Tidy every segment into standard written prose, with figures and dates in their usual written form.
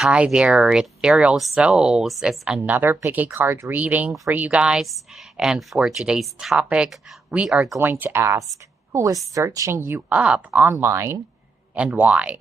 Hi there, Ethereal Souls. It's another pick a card reading for you guys. And for today's topic, we are going to ask who is searching you up online and why.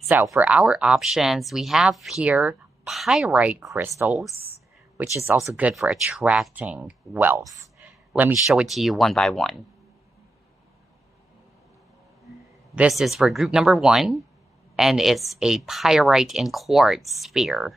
So for our options, we have here Pyrite crystals, which is also good for attracting wealth. Let me show it to you one by one. This is for group number 1. And it's a pyrite and quartz sphere.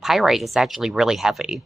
Pyrite is actually really heavy.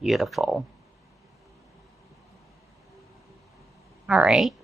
Beautiful. All right.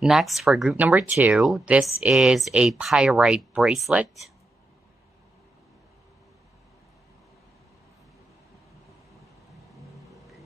Next, for group number 2, this is a pyrite bracelet.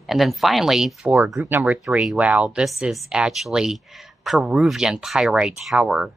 And then finally, for group number 3, wow, this is actually Peruvian pyrite tower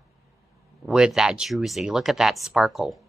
with that druzy. Look at that sparkle.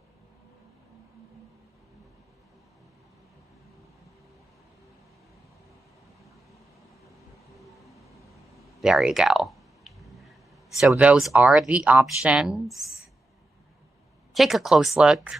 There you go. So those are the options. Take a close look.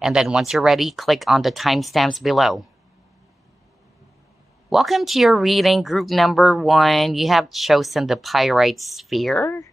And then once you're ready, click on the timestamps below. Welcome to your reading, group number 1. You have chosen the Pyrite Sphere.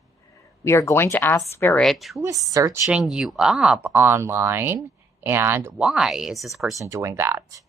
We are going to ask Spirit, who is searching you up online and why is this person doing that?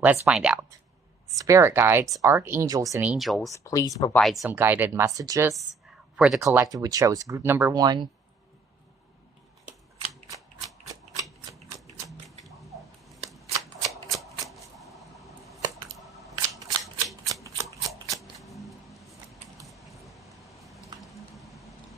Let's find out. Spirit guides, archangels, and angels, please provide some guided messages for the collective we chose, group number 1.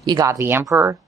You got the Emperor.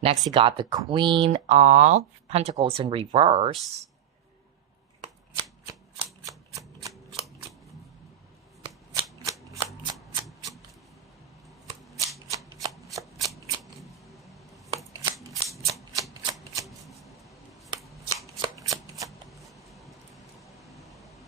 Next, you got the Queen of Pentacles in reverse.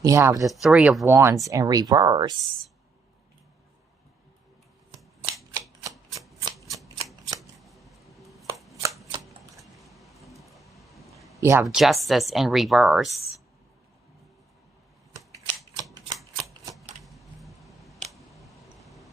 You have the Three of Wands in reverse. You have Justice in reverse.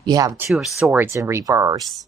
You have Two of Swords in reverse.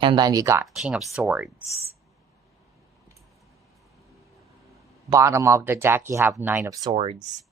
And then you got King of Swords. Bottom of the deck, you have Nine of Swords.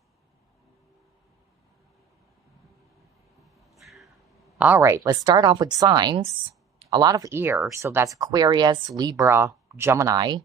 All right, let's start off with signs. A lot of air, so that's Aquarius, Libra, Gemini,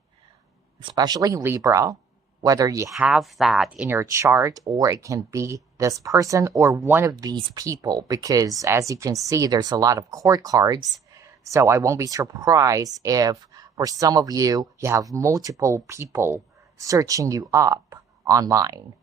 especially Libra, whether you have that in your chart or it can be this person or one of these people, because as you can see, there's a lot of court cards, so I won't be surprised if for some of you, you have multiple people searching you up online.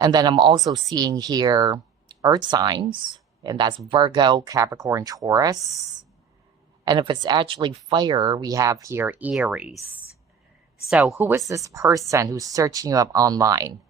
And then I'm also seeing here earth signs, and that's Virgo, Capricorn, Taurus. And if it's actually fire, we have here Aries. So who is this person who's searching you up online?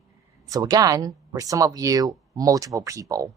So again, for some of you, multiple people.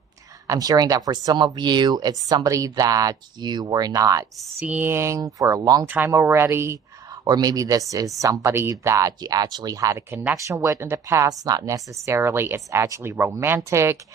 I'm hearing that for some of you, it's somebody that you were not seeing for a long time already. Or maybe this is somebody that you actually had a connection with in the past. Not necessarily, it's actually romantic.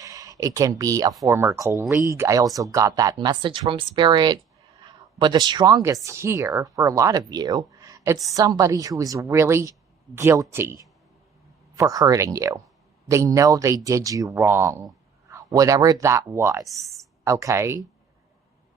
It can be a former colleague. I also got that message from Spirit. But the strongest here, for a lot of you, it's somebody who is really guilty for hurting you. They know they did you wrong, whatever that was, okay?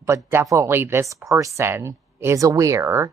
But definitely this person is aware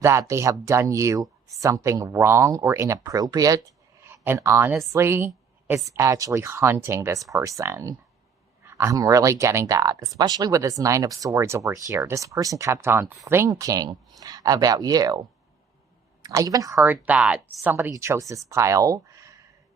that they have done you something wrong or inappropriate. And honestly, it's actually hunting this person. I'm really getting that, especially with this Nine of Swords over here. This person kept on thinking about you. I even heard that somebody chose this pile.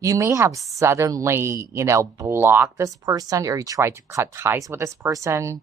You may have suddenly, blocked this person or you tried to cut ties with this person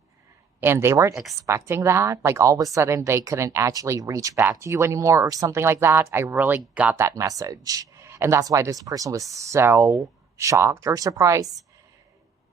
and they weren't expecting that. Like all of a sudden they couldn't actually reach back to you anymore or something like that. I really got that message. And that's why this person was so shocked or surprised.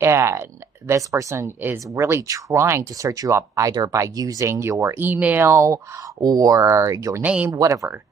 And this person is really trying to search you up either by using your email or your name, whatever.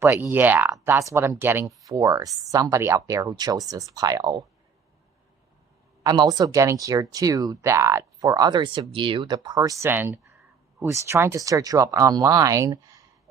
But yeah, that's what I'm getting for somebody out there who chose this pile. I'm also getting here too that for others of you, the person who's trying to search you up online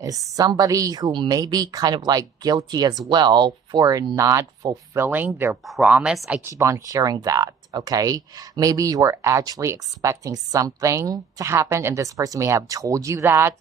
is somebody who may be kind of like guilty as well for not fulfilling their promise. I keep on hearing that, okay? Maybe you were actually expecting something to happen and this person may have told you that,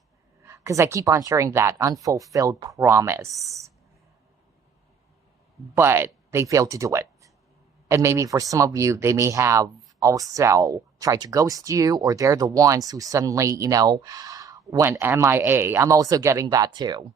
because I keep on hearing that unfulfilled promise, but they failed to do it. And maybe for some of you, they may have also tried to ghost you, or they're the ones who suddenly, you know, went MIA. I'm also getting that too.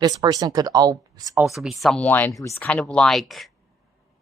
This person could also be someone who's kind of like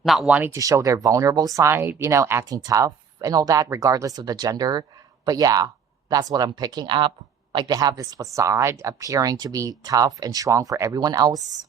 not wanting to show their vulnerable side, you know, acting tough and all that, regardless of the gender. But yeah, that's what I'm picking up. Like they have this facade appearing to be tough and strong for everyone else.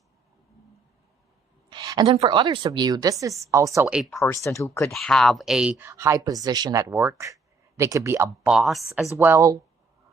And then for others of you, this is also a person who could have a high position at work. They could be a boss as well.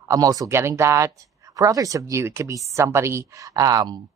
I'm also getting that. For others of you, it could be somebody who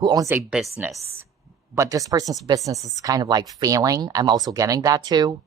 owns a business. But this person's business is kind of like failing. I'm also getting that too.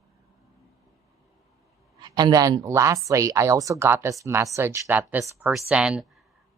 And then lastly, I also got this message that this person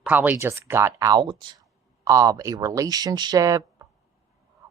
probably just got out of a relationship.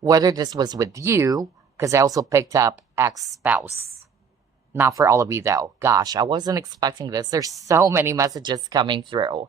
Whether this was with you, because I also picked up ex-spouse. Not for all of you though. Gosh, I wasn't expecting this. There's so many messages coming through.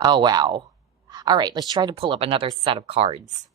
Oh, wow. All right, let's try to pull up another set of cards.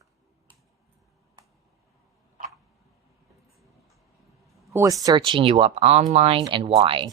Who is searching you up online and why?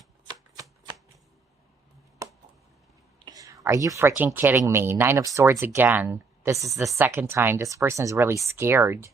Are you freaking kidding me? 9 of Swords again. This is the second time. This person is really scared.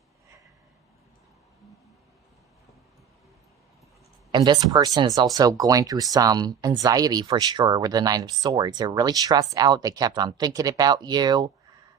And this person is also going through some anxiety for sure with the 9 of Swords. They're really stressed out. They kept on thinking about you.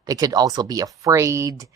They could also be afraid.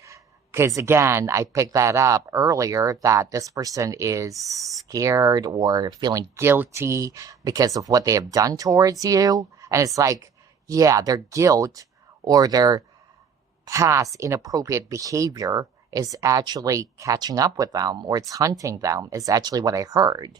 Because again, I picked that up earlier that this person is scared or feeling guilty because of what they have done towards you. And it's like, yeah, their guilt or their past inappropriate behavior is actually catching up with them, or it's hunting them, is actually what I heard.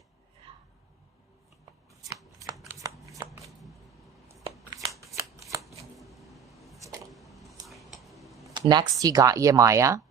Next, you got Yemaya.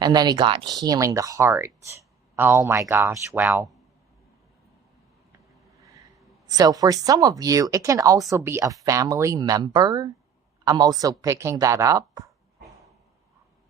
And then you got Healing the Heart. Oh my gosh, wow. So for some of you, it can also be a family member. I'm also picking that up.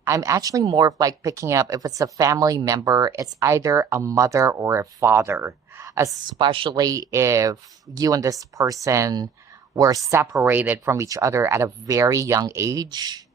I'm actually more of like picking up if it's a family member, it's either a mother or a father, especially if you and this person were separated from each other at a very young age.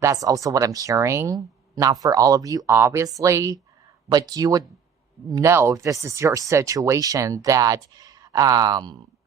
That's also what I'm hearing. Not for all of you, obviously, but you would know if this is your situation that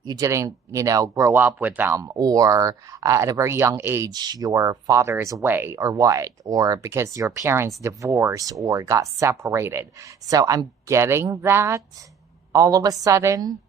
you didn't, you know, grow up with them, or at a very young age, your father is away, or what, or because your parents divorced or got separated. So I'm getting that all of a sudden.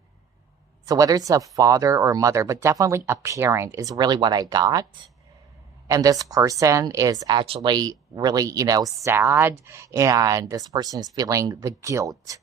So whether it's a father or a mother, but definitely a parent is really what I got. And this person is actually really, you know, sad. And this person is feeling the guilt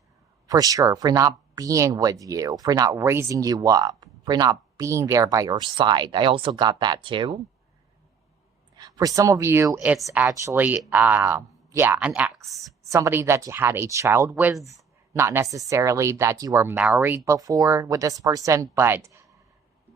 for sure, for not being with you, for not raising you up, for not being there by your side. I also got that too. For some of you, it's actually, yeah, an ex. Somebody that you had a child with. Not necessarily that you were married before with this person, but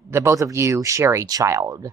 the both of you share a child.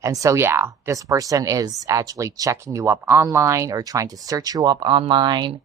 And so, yeah, this person is actually checking you up online or trying to search you up online.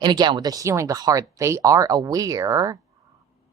And again, with the Healing the Heart, they are aware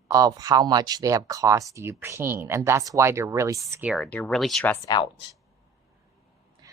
of how much they have caused you pain. And that's why they're really scared. They're really stressed out.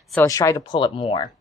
So let's try to pull it more.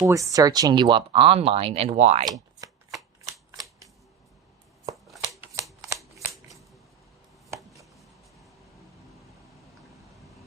Who is searching you up online and why?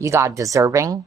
You got deserving.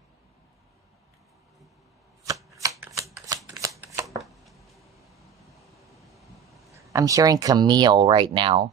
I'm hearing Camille right now.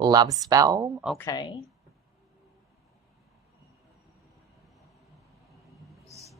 Love spell. Okay.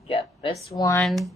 Get this one.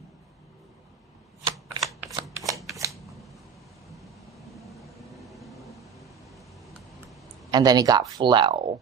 And then you got flow.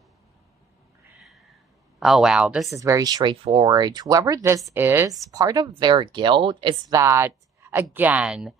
Oh, wow. This is very straightforward. Whoever this is, part of their guilt is that, again,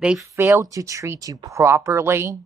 they failed to treat you properly.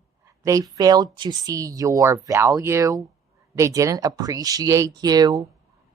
They failed to see your value. They didn't appreciate you.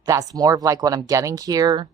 That's more of like what I'm getting here.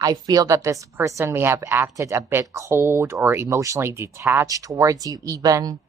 I feel that this person may have acted a bit cold or emotionally detached towards you even.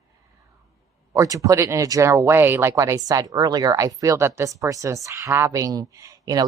Or to put it in a general way, like what I said earlier, I feel that this person is having,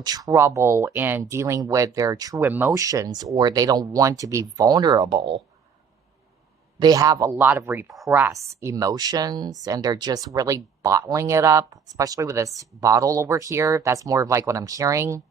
trouble in dealing with their true emotions, or they don't want to be vulnerable. They have a lot of repressed emotions and they're just really bottling it up, especially with this bottle over here. That's more of like what I'm hearing.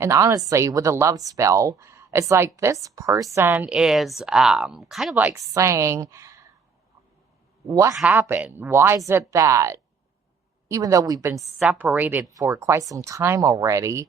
And honestly, with the love spell, it's like this person is kind of like saying, what happened? Why is it that even though we've been separated for quite some time already,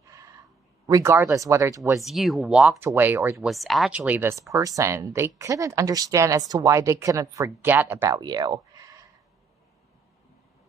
regardless whether it was you who walked away or it was actually this person, they couldn't understand as to why they couldn't forget about you.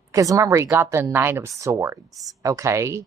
Because remember, you got the Nine of Swords, okay?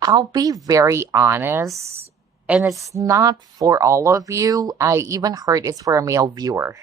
I'll be very honest, and it's not for all of you. I even heard it's for a male viewer.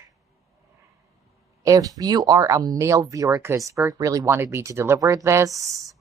If you are a male viewer, because Spirit really wanted me to deliver this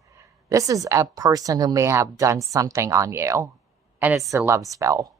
is a person who may have done something on you, and it's a love spell.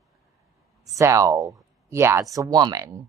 So, yeah, it's a woman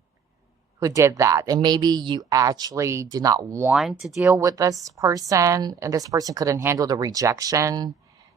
who did that. And maybe you actually did not want to deal with this person, and this person couldn't handle the rejection.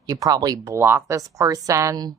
You probably blocked this person.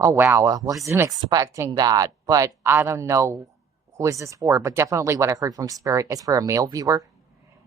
Oh, wow, I wasn't expecting that. But I don't know who is this for. But definitely what I heard from Spirit is for a male viewer.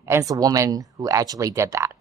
And it's a woman who actually did that.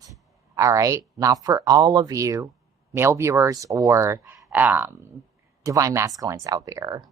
All right? Not for all of you male viewers or divine masculines out there.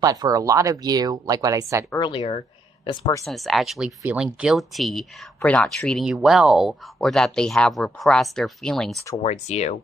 But for a lot of you, like what I said earlier, this person is actually feeling guilty for not treating you well, or that they have repressed their feelings towards you.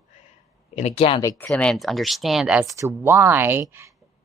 And again, they couldn't understand as to why,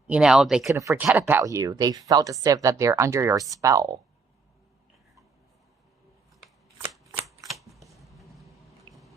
they couldn't forget about you. They felt as if that they're under your spell.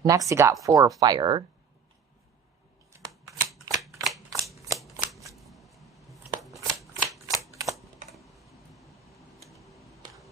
Next, you got Four of Fire.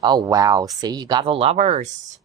Oh, wow. See, you got the Lovers.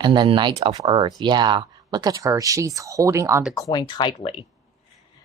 And the Knight of Earth. Yeah, look at her. She's holding on the coin tightly.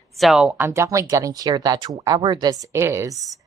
So I'm definitely getting here that whoever this is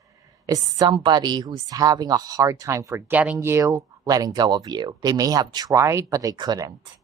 somebody who's having a hard time forgetting you, letting go of you. They may have tried, but they couldn't.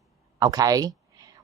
Okay?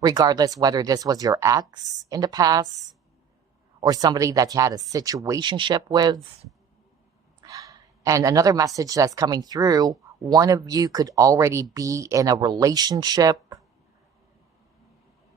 Regardless whether this was your ex in the past or somebody that you had a situationship with. And another message that's coming through, one of you could already be in a relationship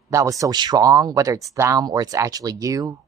that was so strong, whether it's them or it's actually you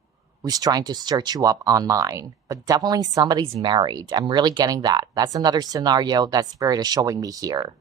who's trying to search you up online. But definitely somebody's married. I'm really getting that. That's another scenario that Spirit is showing me here.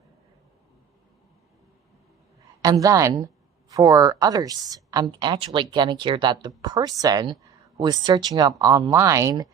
And then for others, I'm actually getting here that the person who is searching up online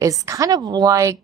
is kind of like,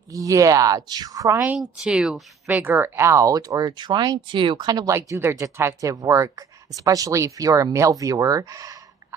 trying to figure out or trying to kind of like do their detective work, especially if you're a male viewer.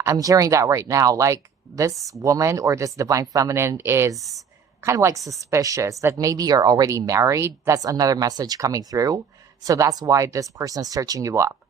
I'm hearing that right now. Like this woman or this divine feminine is kind of like suspicious that maybe you're already married. That's another message coming through. So that's why this person is searching you up.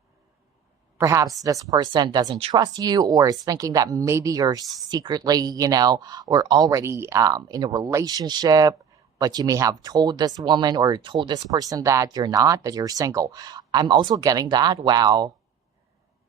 Perhaps this person doesn't trust you or is thinking that maybe you're secretly, or already in a relationship, but you may have told this woman or told this person that you're not, that you're single. I'm also getting that. Wow.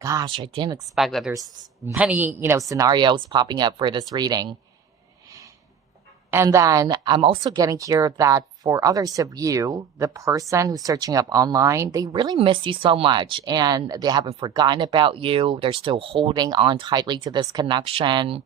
Gosh, I didn't expect that there's many, scenarios popping up for this reading. And then I'm also getting here that for others of you, the person who's searching up online, they really miss you so much and they haven't forgotten about you. They're still holding on tightly to this connection.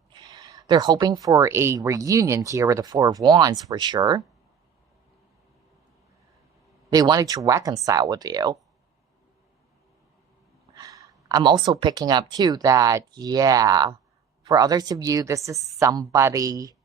They're hoping for a reunion here with the Four of Wands for sure. They wanted to reconcile with you. I'm also picking up too that, yeah, for others of you, this is somebody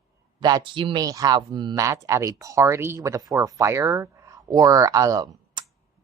that you may have met at a party with a Four of Fire, or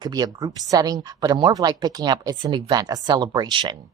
could be a group setting, but I'm more of like picking up it's an event, a celebration.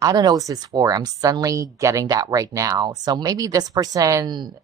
I don't know what this is for. I'm suddenly getting that right now. So maybe this person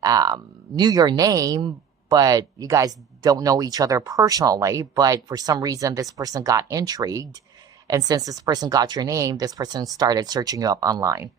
knew your name, but you guys don't know each other personally, but for some reason this person got intrigued. And since this person got your name, this person started searching you up online.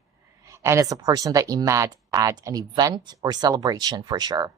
And it's a person that you met at an event or celebration for sure.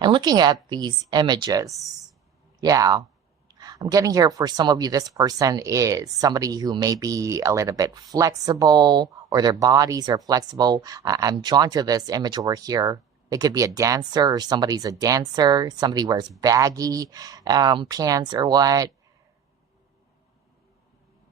And looking at these images, yeah, I'm getting here for some of you, this person is somebody who may be a little bit flexible, or their bodies are flexible. I'm drawn to this image over here. They could be a dancer, or somebody's a dancer. Somebody wears baggy pants or what.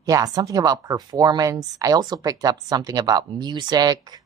Yeah, something about performance. I also picked up something about music.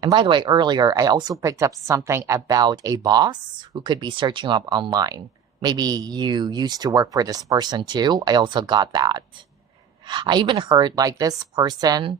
And by the way, earlier, I also picked up something about a boss who could be searching up online. Maybe you used to work for this person too. I also got that. I even heard like this person,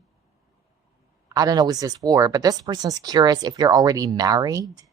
I don't know what this for, but this person's curious if you're already married.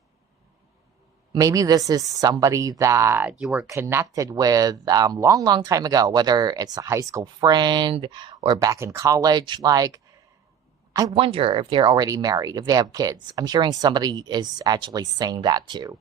Maybe this is somebody that you were connected with long time ago, whether it's a high school friend or back in college. Like, I wonder if they're already married, if they have kids. I'm hearing somebody is actually saying that too.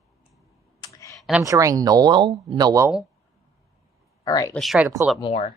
And I'm hearing Noel. All right, let's try to pull up more.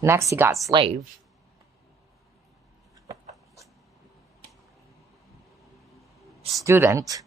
Next, you got slave. Student.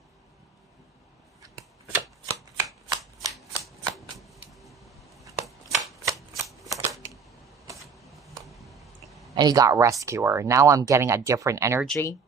And you got rescuer. Now I'm getting a different energy.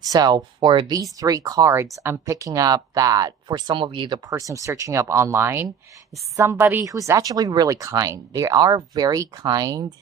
So for these three cards, I'm picking up that for some of you, the person searching up online is somebody who's actually really kind. They are very kind,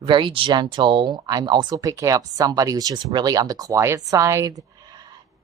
very gentle. I'm also picking up somebody who's just really on the quiet side.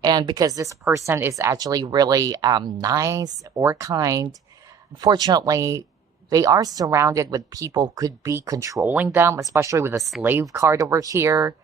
And because this person is actually really nice or kind, unfortunately, they are surrounded with people who could be controlling them, especially with a slave card over here.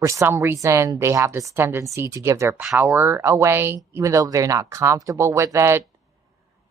For some reason, they have this tendency to give their power away, even though they're not comfortable with it.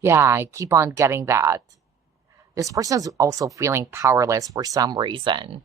Yeah, I keep on getting that. This person is also feeling powerless for some reason.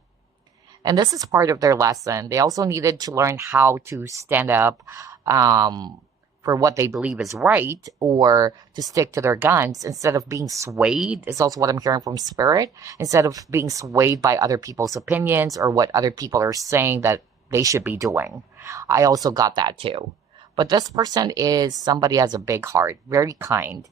And this is part of their lesson. They also needed to learn how to stand up for what they believe is right, or to stick to their guns instead of being swayed, is also what I'm hearing from Spirit. Instead of being swayed by other people's opinions or what other people are saying that they should be doing. I also got that too. But this person is somebody who has a big heart, very kind.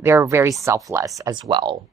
They're very selfless as well.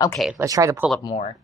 Okay, let's try to pull up more.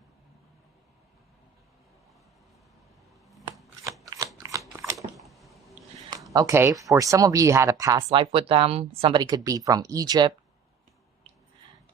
Okay, for some of you, you had a past life with them. Somebody could be from Egypt.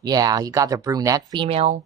Yeah, you got the brunette female.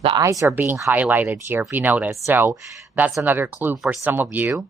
The eyes are being highlighted here, if you notice. So that's another clue for some of you.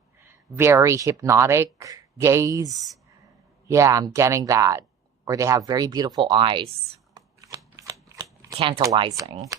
Very hypnotic gaze. Yeah, I'm getting that. Or they have very beautiful eyes. Tantalizing.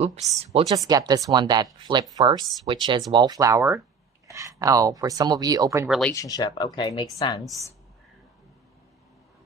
Oops. We'll just get this one that flipped first, which is Wallflower. Oh, for some of you, open relationship. Okay, makes sense.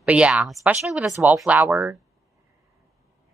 But yeah, especially with this Wallflower.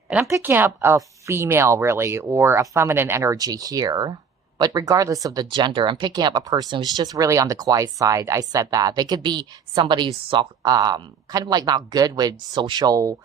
And I'm picking up a female, really, or a feminine energy here. But regardless of the gender, I'm picking up a person who's just really on the quiet side. I said that. They could be somebody who's kind of like not good with social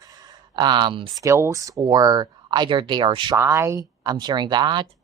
skills, or either they are shy, I'm hearing that,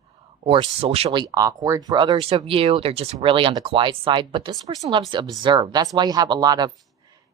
or socially awkward for others of you. They're just really on the quiet side. But this person loves to observe. That's why you have a lot of,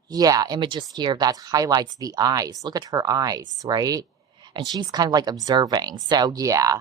yeah, images here that highlights the eyes. Look at her eyes, right? And she's kind of like observing. So yeah,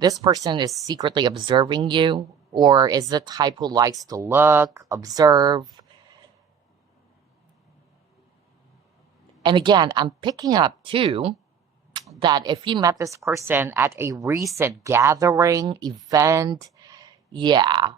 this person is secretly observing you, or is the type who likes to look, observe. And again, I'm picking up too that if you met this person at a recent gathering, event, yeah,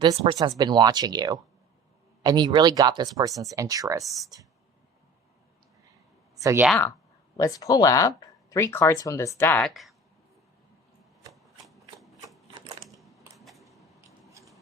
this person's been watching you. And you really got this person's interest. So yeah, let's pull up 3 cards from this deck.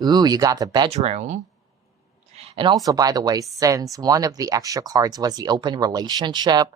Ooh, you got the bedroom. And also, by the way, since one of the extra cards was the open relationship,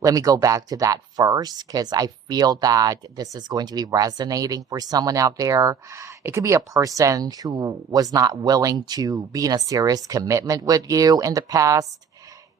let me go back to that first, because I feel that this is going to be resonating for someone out there. It could be a person who was not willing to be in a serious commitment with you in the past.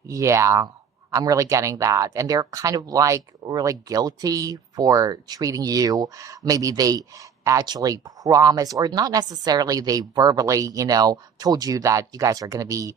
Yeah, I'm really getting that. And they're kind of like really guilty for treating you. Maybe they actually promised, or not necessarily they verbally, told you that you guys are going to be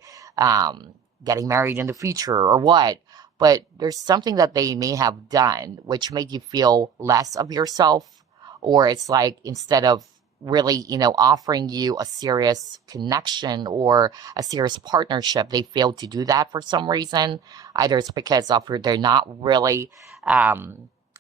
getting married in the future or what. But there's something that they may have done which made you feel less of yourself, or it's like instead of really, offering you a serious connection or a serious partnership, they failed to do that for some reason. Either it's because of they're not really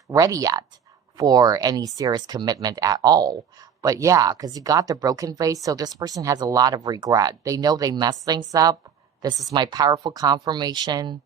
ready yet for any serious commitment at all. But yeah, because you got the broken vase, so this person has a lot of regret. They know they messed things up. This is my powerful confirmation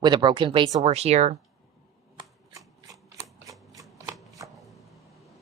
with a broken vase over here.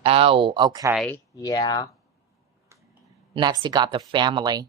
Oh, okay. Yeah. Next, you got the family.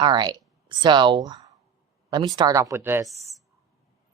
All right. So let me start off with this.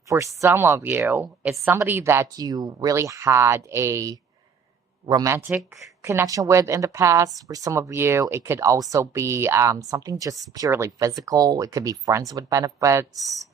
For some of you, it's somebody that you really had a romantic connection with in the past. For some of you, it could also be something just purely physical. It could be friends with benefits.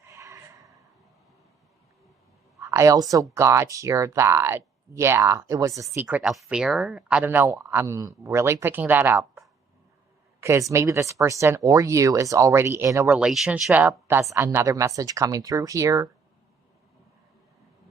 I also got here that, yeah, it was a secret affair. I don't know. I'm really picking that up. Because maybe this person or you is already in a relationship. That's another message coming through here.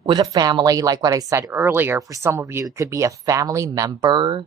With a family, like what I said earlier, for some of you, it could be a family member.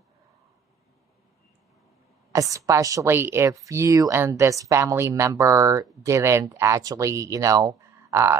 Especially if you and this family member didn't actually,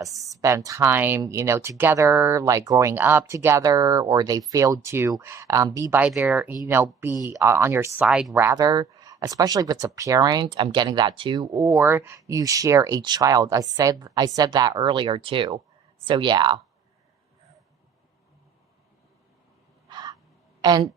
spend time, together, like growing up together, or they failed to be by their, be on your side rather, especially if it's a parent. I'm getting that too. Or you share a child. I said that earlier too. So yeah. And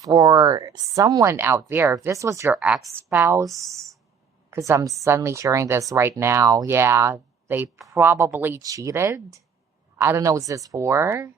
for someone out there, if this was your ex-spouse, because I'm suddenly hearing this right now, yeah, they probably cheated. I don't know what's this for.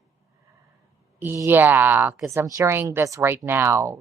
Yeah, because I'm hearing this right now.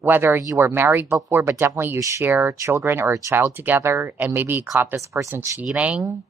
Whether you were married before, but definitely you share children or a child together, and maybe you caught this person cheating.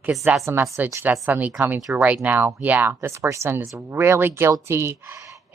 Because that's a message that's suddenly coming through right now. Yeah, this person is really guilty.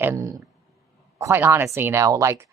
And quite honestly, like,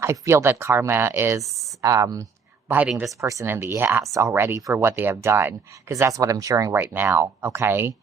I feel that karma is biting this person in the ass already for what they have done. Because that's what I'm hearing right now, okay?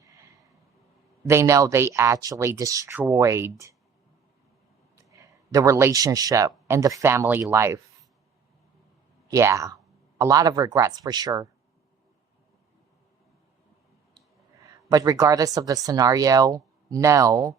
They know they actually destroyed the relationship and the family life. Yeah, a lot of regrets for sure. But regardless of the scenario, know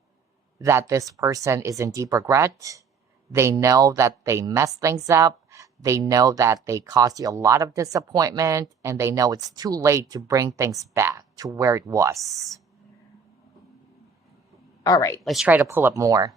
that this person is in deep regret. They know that they messed things up. They know that they caused you a lot of disappointment, and they know it's too late to bring things back to where it was. All right, let's try to pull up more.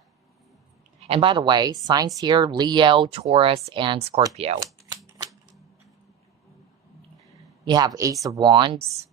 And by the way, signs here, Leo, Taurus, and Scorpio. You have Ace of Wands.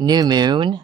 New moon.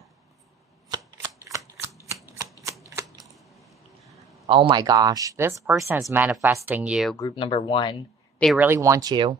Oh my gosh, this person is manifesting you, group number 1. They really want you.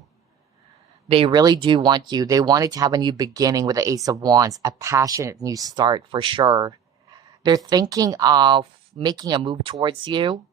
They really do want you. They wanted to have a new beginning with the Ace of Wands, a passionate new start for sure. They're thinking of making a move towards you,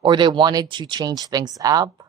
or they wanted to change things up,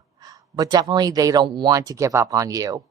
but definitely they don't want to give up on you.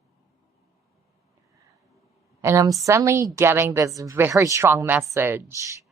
And I'm suddenly getting this very strong message.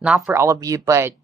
Not for all of you, but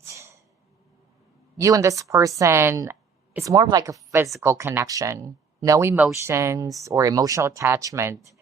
you and this person, it's more of like a physical connection. No emotions or emotional attachment.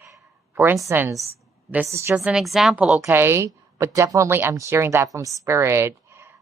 For instance, this is just an example, okay? But definitely I'm hearing that from spirit.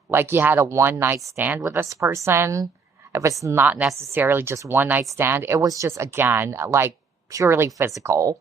Like you had a one-night stand with this person. If it's not necessarily just one-night stand, it was just, again, like purely physical.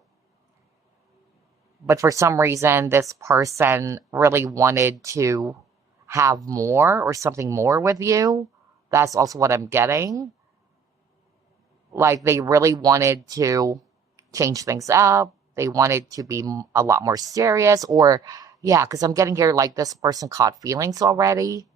But for some reason, this person really wanted to have more or something more with you. That's also what I'm getting. Like they really wanted to change things up. They wanted to be a lot more serious, or yeah, because I'm getting here like this person caught feelings already.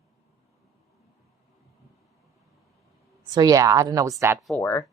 So yeah, I don't know what's that for.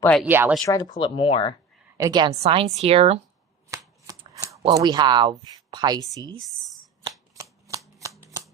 But yeah, let's try to pull it more. And again, signs here. Well, we have Pisces.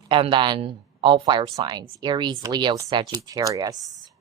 And then all fire signs. Aries, Leo, Sagittarius.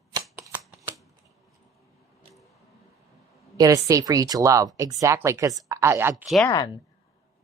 It is safe for you to love. Exactly. Because, again,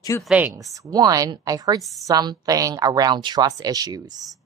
two things. One, I heard something around trust issues.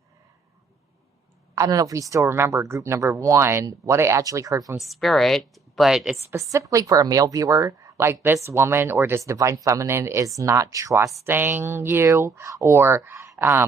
I don't know if you still remember group number 1, what I actually heard from Spirit, but it's specifically for a male viewer. Like this woman or this divine feminine is not trusting you, or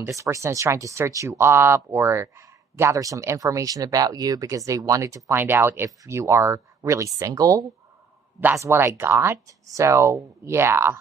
this person is trying to search you up or gather some information about you because they wanted to find out if you are really single. That's what I got. So, yeah.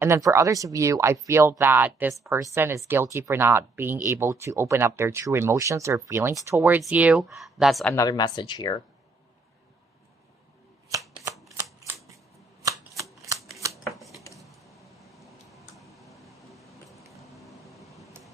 And then for others of you, I feel that this person is guilty for not being able to open up their true emotions or feelings towards you. That's another message here.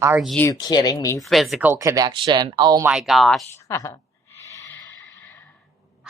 Are you kidding me? Physical connection. Oh my gosh.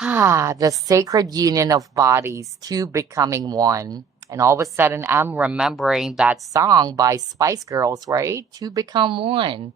The sacred union of bodies, two becoming one. And all of a sudden, I'm remembering that song by Spice Girls, right? Two become one.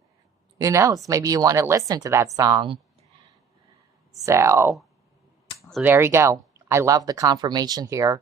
Who knows? Maybe you want to listen to that song. So there you go. I love the confirmation here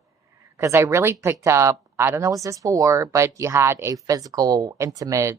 because I really picked up, I don't know what this for, but you had a physical, intimate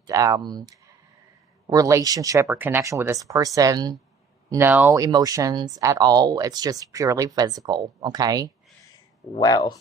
relationship or connection with this person. No emotions at all. It's just purely physical. Okay. Well,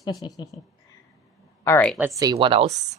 all right. Let's see what else.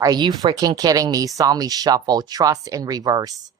Are you freaking kidding me? Saw me shuffle. Trust in reverse.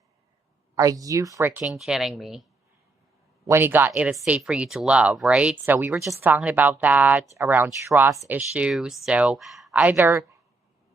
Are you freaking kidding me? When he got it is safe for you to love, right? So we were just talking about that around trust issues. So either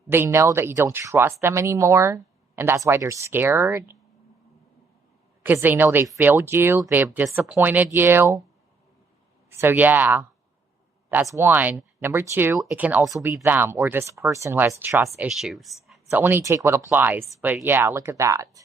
they know that you don't trust them anymore, and that's why they're scared. Because they know they failed you. They have disappointed you. So yeah, that's one. Number 2, it can also be them or this person who has trust issues. So only take what applies. But yeah, look at that.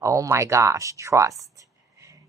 Oh my gosh, trust.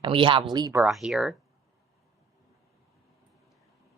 And we have Libra here.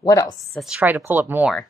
What else? Let's try to pull up more.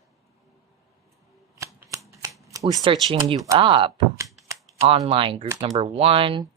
Who's searching you up? Online, group number 1.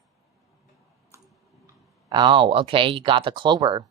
Oh, okay, you got the Clover.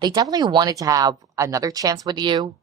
They definitely wanted to have another chance with you.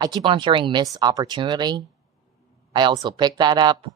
I keep on hearing missed opportunity. I also picked that up.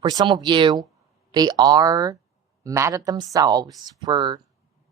For some of you, they are mad at themselves for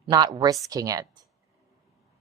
not risking it.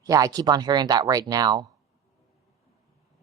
Yeah, I keep on hearing that right now.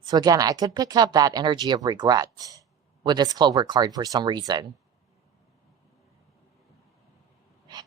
So again, I could pick up that energy of regret with this Clover card for some reason.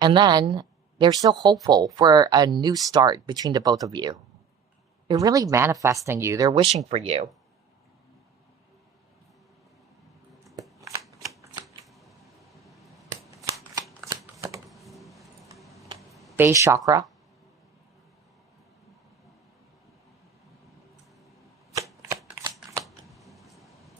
And then they're still hopeful for a new start between the both of you. They're really manifesting you. They're wishing for you. base chakra.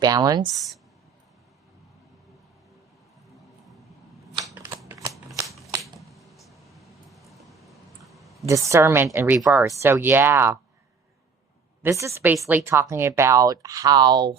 Balance. Discernment in reverse. So yeah, this is basically talking about how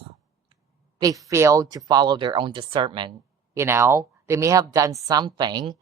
they failed to follow their own discernment. You know, they may have done something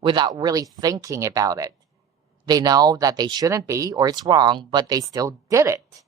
without really thinking about it. They know that they shouldn't be or it's wrong, but they still did it.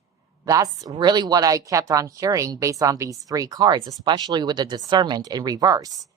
That's really what I kept on hearing based on these three cards, especially with the discernment in reverse.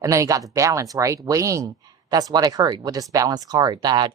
And then you got the balance, right? Weighing. That's what I heard with this balance card, that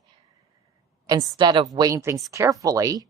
instead of weighing things carefully,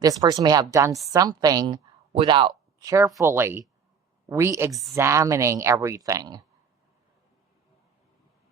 this person may have done something without carefully re-examining everything.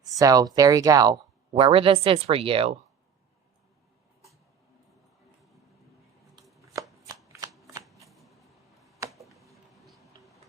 So there you go. Wherever this is for you.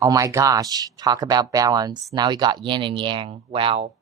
Oh my gosh, talk about balance. Now we got yin and yang. Wow.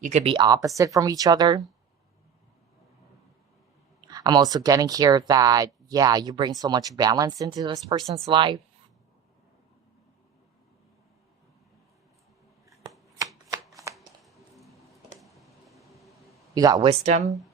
You could be opposite from each other. I'm also getting here that, yeah, you bring so much balance into this person's life. You got wisdom.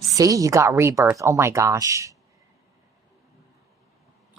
See, you got rebirth. Oh my gosh.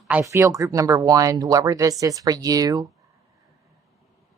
I feel group number one, whoever this is for you,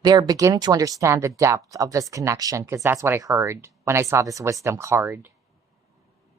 they're beginning to understand the depth of this connection, because that's what I heard when I saw this wisdom card.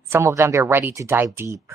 Some of them, they're ready to dive deep.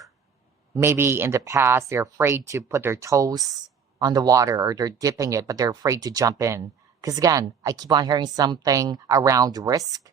Maybe in the past, they're afraid to put their toes on the water, or they're dipping it, but they're afraid to jump in. Because again, I keep on hearing something around risk.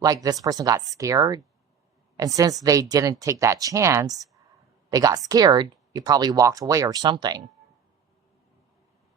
Like this person got scared. And since they didn't take that chance, they got scared, you probably walked away or something.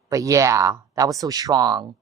But yeah, that was so strong.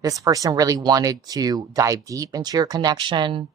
This person really wanted to dive deep into your connection.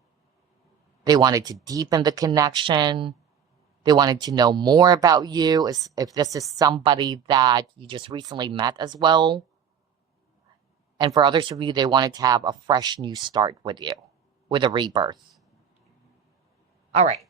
They wanted to deepen the connection. They wanted to know more about you, if this is somebody that you just recently met as well. And for others of you, they wanted to have a fresh new start with you, with a rebirth. All right.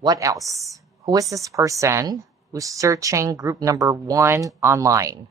What else? Who is this person who's searching group number one online?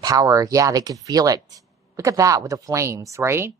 Power. Yeah, they could feel it. Look at that with the flames, right?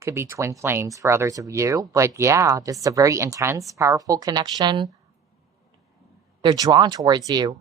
Could be twin flames for others of you. But yeah, this is a very intense, powerful connection. They're drawn towards you.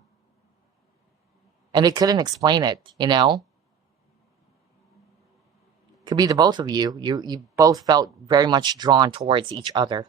And they couldn't explain it, you know? Could be the both of you. You both felt very much drawn towards each other.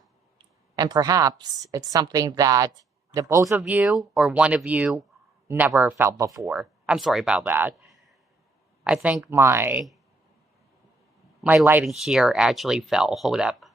And perhaps it's something that the both of you or one of you never felt before. I'm sorry about that. I think my lighting here actually fell. Hold up.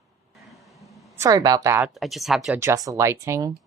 Sorry about that. I just have to adjust the lighting.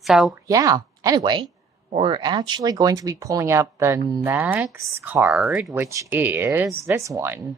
So, yeah. Anyway, we're actually going to be pulling up the next card, which is this one.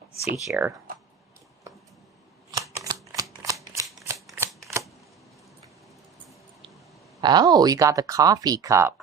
Let's see here. Oh, you got the coffee cup.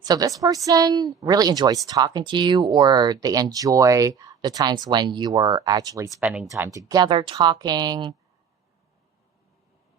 So this person really enjoys talking to you, or they enjoy the times when you are actually spending time together talking.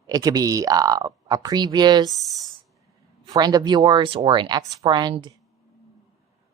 It could be a previous friend of yours or an ex-friend.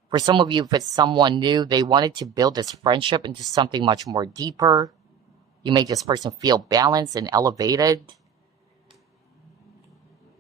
For some of you, if it's someone new, they wanted to build this friendship into something much more deeper. You make this person feel balanced and elevated.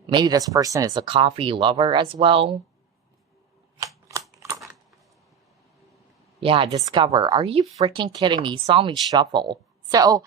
Maybe this person is a coffee lover as well. Yeah, discover. Are you freaking kidding me? You saw me shuffle. So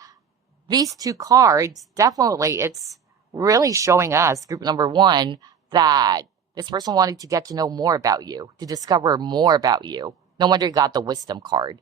these two cards, definitely, it's really showing us, group number one, that this person wanted to get to know more about you, to discover more about you. No wonder you got the wisdom card.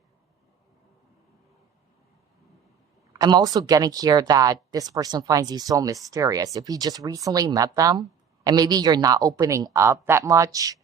I'm also getting here that this person finds you so mysterious. If you just recently met them, And maybe you're not opening up that much.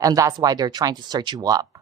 And that's why they're trying to search you up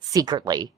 secretly,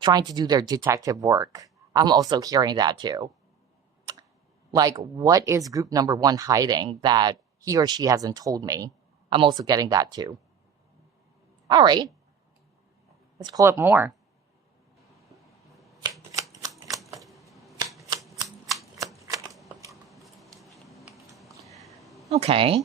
trying to do their detective work. I'm also hearing that too. Like, what is group number one hiding that he or she hasn't told me? I'm also getting that too. All right, let's pull up more. Okay.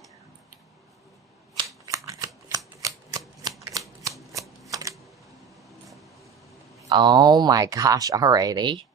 Oh my gosh, alrighty.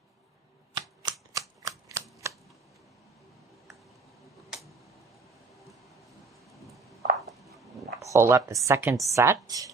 Pull up the second set.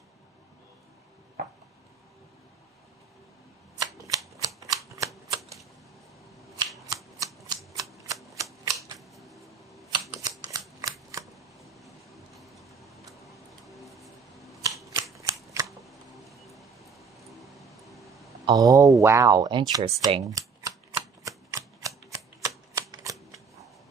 Oh, wow, interesting.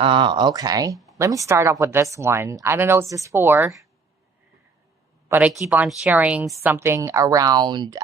Okay. Let me start off with this one. I don't know what this is for, but I keep on hearing something around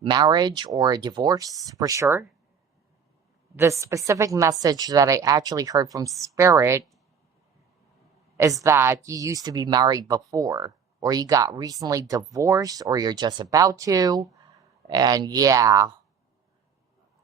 marriage or divorce for sure. The specific message that I actually heard from Spirit is that you used to be married before, or you got recently divorced, or you're just about to. And yeah,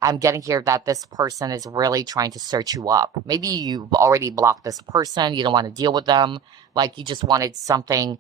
I'm getting here that this person is really trying to search you up. Maybe you've already blocked this person, you don't want to deal with them, like you just wanted something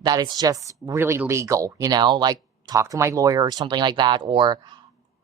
that is just really legal, like talk to my lawyer or something like that, or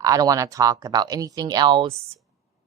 I don't want to talk about anything else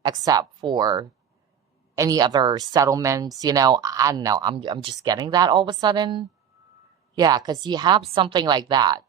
except for any other settlements, I don't know. I'm just getting that all of a sudden. Yeah, because you have something like that.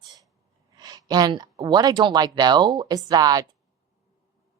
And what I don't like though is that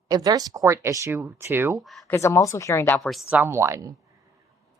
if there's court issue too, because I'm also hearing that for someone,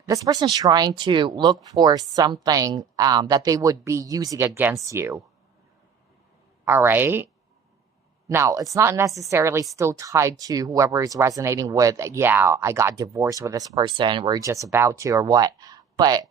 this person's trying to look for something that they would be using against you. All right. Now, it's not necessarily still tied to whoever is resonating with, yeah, I got divorced with this person, we're just about to, or what. But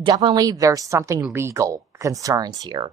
definitely there's something legal concerns here.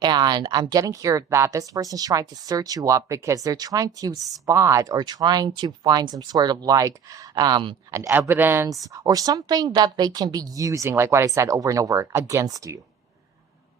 And I'm getting here that this person's trying to search you up because they're trying to spot or trying to find some sort of like an evidence or something that they can be using, like what I said over and over, against you.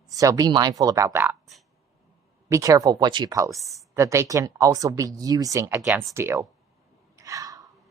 So be mindful about that. Be careful of what you post, that they can also be using against you.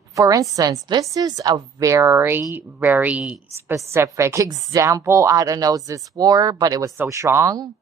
For instance, this is a very, very specific example. I don't know what this for, but it was so strong.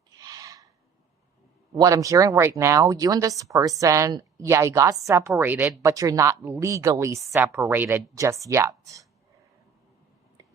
What I'm hearing right now, you and this person, yeah, you got separated, but you're not legally separated just yet.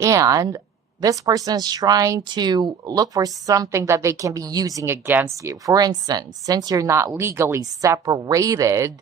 And this person is trying to look for something that they can be using against you. For instance, since you're not legally separated,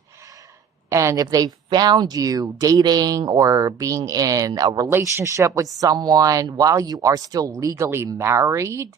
and if they found you dating or being in a relationship with someone while you are still legally married,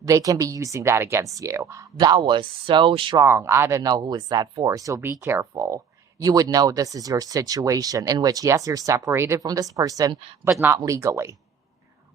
they can be using that against you. That was so strong. I don't know who is that for, so be careful. You would know this is your situation in which, yes, you're separated from this person, but not legally.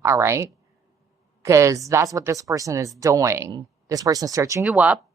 All right? Because that's what this person is doing. This person is searching you up,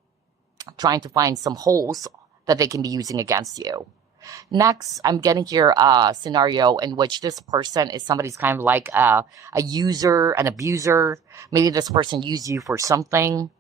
trying to find some holes that they can be using against you. Next, I'm getting here a scenario in which this person is somebody's kind of like a user, an abuser. Maybe this person used you for something.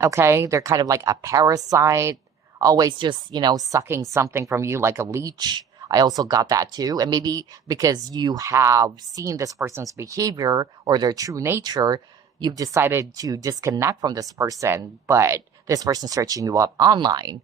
Okay, they're kind of like a parasite, always just, sucking something from you like a leech. I also got that too. And maybe because you have seen this person's behavior or their true nature, you've decided to disconnect from this person, but this person's searching you up online.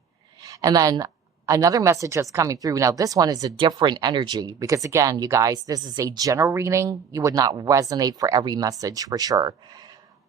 And then another message that's coming through. Now, this one is a different energy because, again, you guys, this is a general reading. You would not resonate for every message for sure.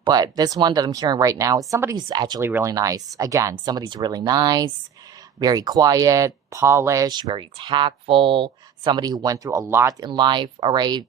But this one that I'm hearing right now, somebody's actually really nice. Again, somebody's really nice, very quiet, polished, very tactful, somebody who went through a lot in life, all right?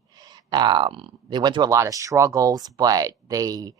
They went through a lot of struggles, but they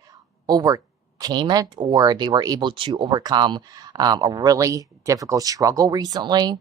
overcame overcame it, or they were able to overcome a really difficult struggle recently.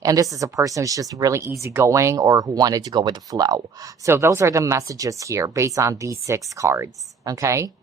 And this is a person who's just really easygoing or who wanted to go with the flow. So those are the messages here based on these 6 cards. Okay.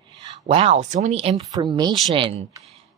Wow. So many information.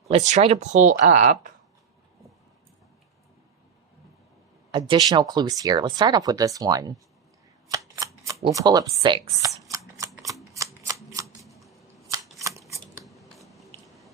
Let's try to pull up additional clues here. Let's start off with this one. We'll pull up 6.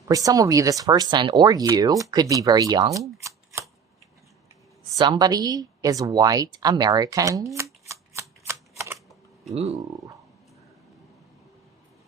For some of you, this person or you could be very young. Somebody is white American. Ooh.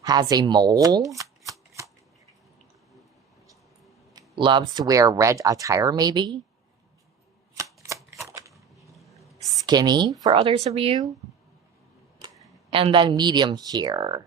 Has a mole. Loves to wear red attire, maybe. Skinny for others of you. And then medium here.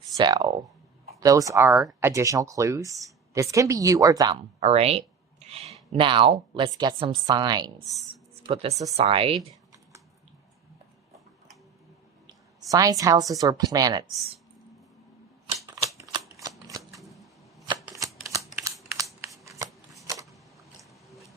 So, those are additional clues. This can be you or them, all right? Now, let's get some signs. Let's put this aside. Signs, houses, or planets.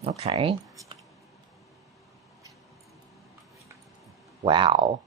Okay. Wow.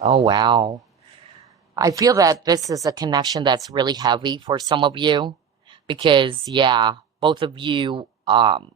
Oh, wow. I feel that this is a connection that's really heavy for some of you because, yeah, both of you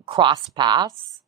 cross paths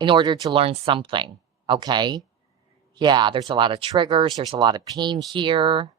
in order to learn something, okay? Yeah, there's a lot of triggers. There's a lot of pain here.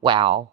Wow.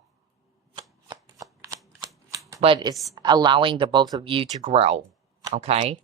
But it's allowing the both of you to grow, okay?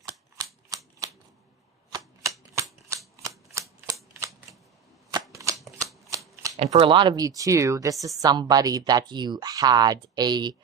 And for a lot of you too, this is somebody that you had a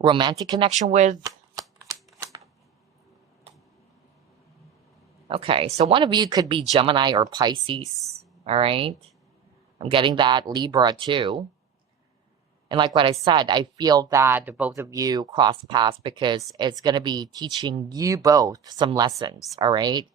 romantic connection with. Okay, so one of you could be Gemini or Pisces, all right? I'm getting that Libra too. And like what I said, I feel that the both of you cross paths because it's going to be teaching you both some lessons, all right?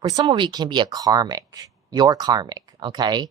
For some of you, it can be a karmic, your karmic, okay?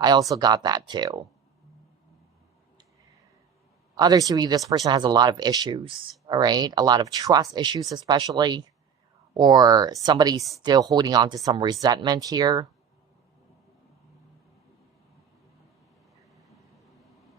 I also got that too. Others of you, this person has a lot of issues, all right? A lot of trust issues especially. Or somebody's still holding on to some resentment here.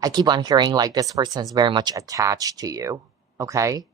I keep on hearing like this person is very much attached to you, okay?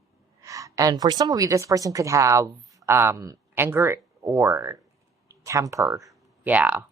And for some of you, this person could have anger or temper. Yeah.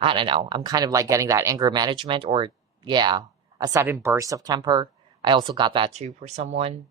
I don't know. I'm kind of like getting that anger management or, yeah, a sudden burst of temper. I also got that too for someone.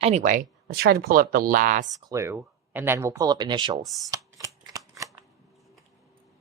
Anyway, let's try to pull up the last clue, and then we'll pull up initials.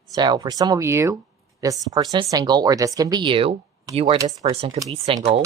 So for some of you, this person is single, or this can be you. You or this person could be single.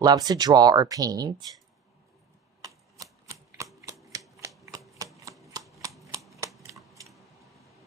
Loves to draw or paint.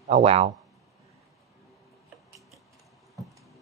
Oh, wow.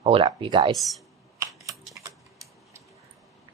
Hold up, you guys.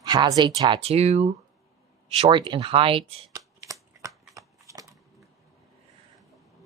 Has a tattoo. Short in height.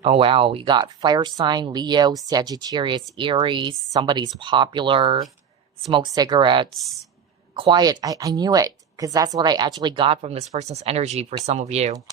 Oh, wow. You got fire sign, Leo, Sagittarius, Aries. Somebody's popular. Smokes cigarettes. Quiet. I knew it. Because that's what I actually got from this person's energy for some of you.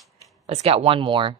Let's get one more.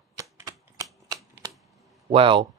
Whoa.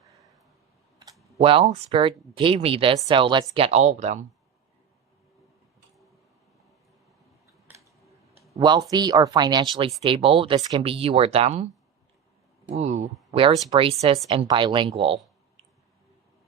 Well, Spirit gave me this, so let's get all of them. Wealthy or financially stable. This can be you or them. Ooh, wears braces and bilingual.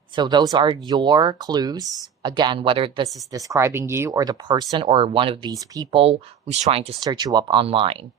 So those are your clues. Again, whether this is describing you or the person or one of these people who's trying to search you up online.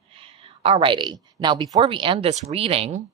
Alrighty. Now, before we end this reading,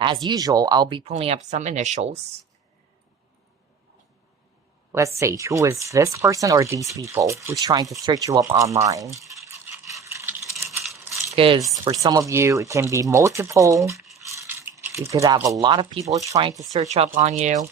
as usual, I'll be pulling up some initials. Let's see. Who is this person or these people who's trying to search you up online? Because for some of you, it can be multiple You could have a lot of people trying to search up on you.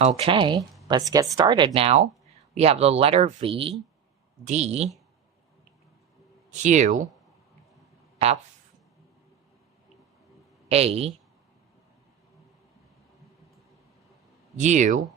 Okay, let's get started now. We have the letter V, D, Q, F, A, U,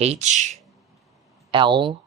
H, L,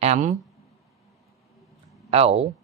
M, O,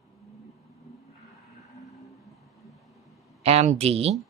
M, D.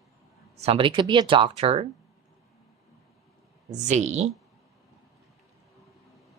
Somebody could be a doctor. Z,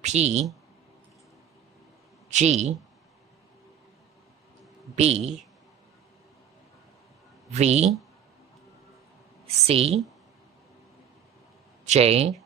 P, G, B, V, C, J,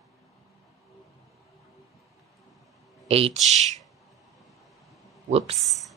H, whoops,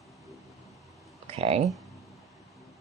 okay,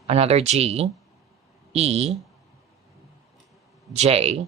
another G, E, J,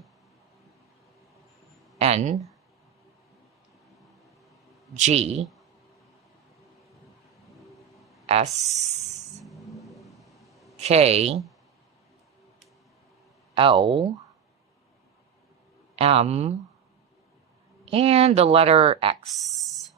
N, G, S, K, L, M, and the letter X.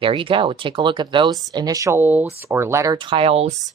There you go. Take a look at those initials or letter tiles.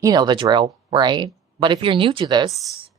You know the drill, right? But if you're new to this,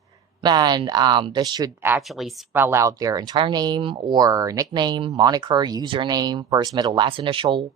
then this should actually spell out their entire name or nickname, moniker, username, first, middle, last initial.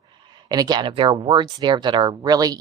And again, if there are words there that are really,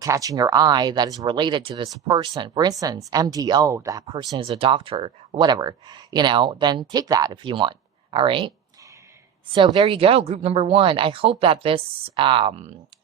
catching your eye that is related to this person, for instance, MDO, that person is a doctor, whatever, then take that if you want. All right. So there you go, group number one. I hope that this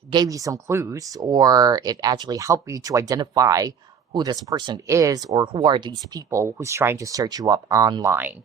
gave you some clues, or it actually helped you to identify who this person is or who are these people who's trying to search you up online.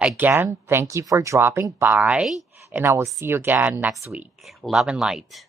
Again, thank you for dropping by, and I will see you again next week. Love and light.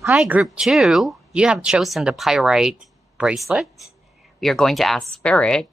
Hi, group two. You have chosen the Pyrite bracelet. We are going to ask Spirit,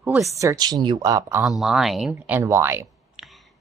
who is searching you up online and why?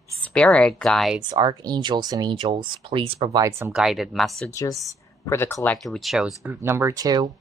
Spirit guides, archangels, and angels, please provide some guided messages for the collective who chose group number two.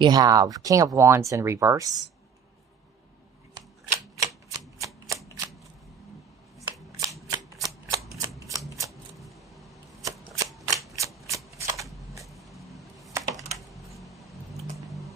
You have King of Wands in reverse.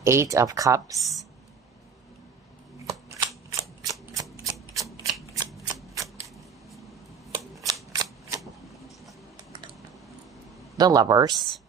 Eight of Cups. The Lovers.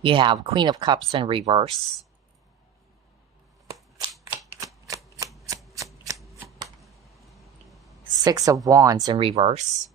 You have Queen of Cups in reverse. Six of Wands in reverse.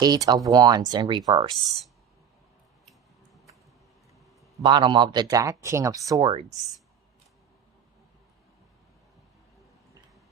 Eight of Wands in reverse. Bottom of the deck, King of Swords.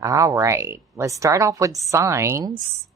All right, let's start off with signs.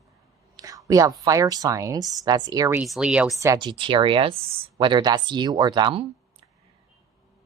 We have fire signs. That's Aries, Leo, Sagittarius, whether that's you or them.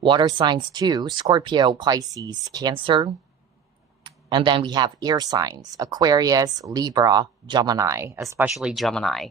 Water signs too, Scorpio, Pisces, Cancer. And then we have air signs, Aquarius, Libra, Gemini, especially Gemini.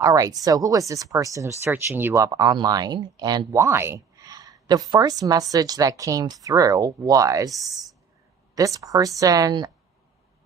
All right, so who is this person who's searching you up online and why? The first message that came through was this person,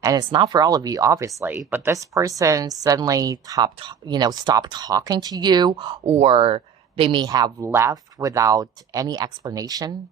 and it's not for all of you, obviously, but this person suddenly stopped talking to you, or they may have left without any explanation.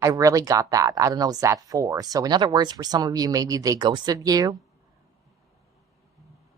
I really got that. I don't know what's that for. So in other words, for some of you, maybe they ghosted you.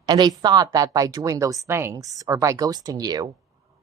And they thought that by doing those things, or by ghosting you,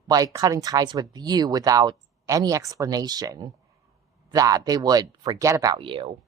by cutting ties with you without any explanation, that they would forget about you.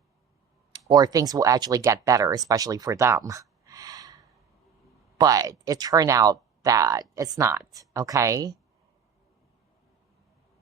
Or things will actually get better, especially for them. But it turned out that it's not, okay?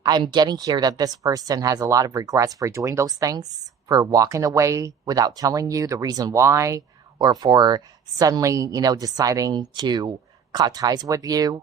I'm getting here that this person has a lot of regrets for doing those things, for walking away without telling you the reason why, or for suddenly, deciding to cut ties with you.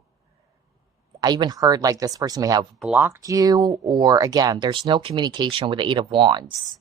I even heard like this person may have blocked you, or again, there's no communication with the Eight of Wands.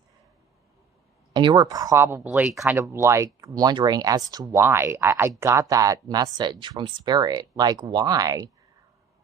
And you were probably kind of like wondering as to why. I got that message from Spirit. Like, why?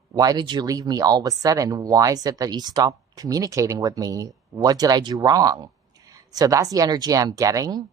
Why did you leave me all of a sudden? Why is it that you stopped communicating with me? What did I do wrong? So that's the energy I'm getting.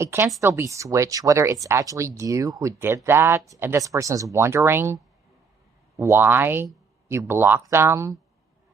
It can still be switched, whether it's actually you who did that and this person's wondering why you blocked them.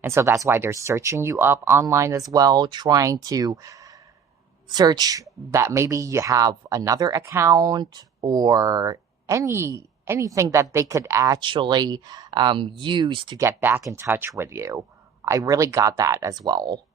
And so that's why they're searching you up online as well, trying to search that maybe you have another account or anything that they could actually use to get back in touch with you. I really got that as well.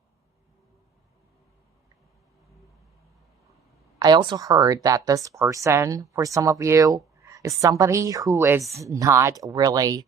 I also heard that this person, for some of you, is somebody who is not really,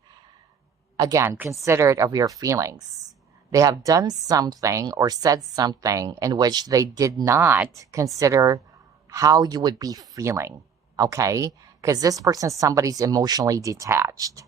again, considerate of your feelings. They have done something or said something in which they did not consider how you would be feeling, okay? Because this person, somebody's emotionally detached.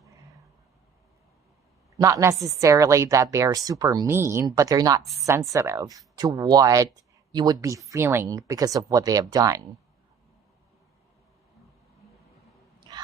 Not necessarily that they're super mean, but they're not sensitive to what you would be feeling because of what they have done.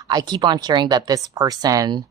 I keep on hearing that this person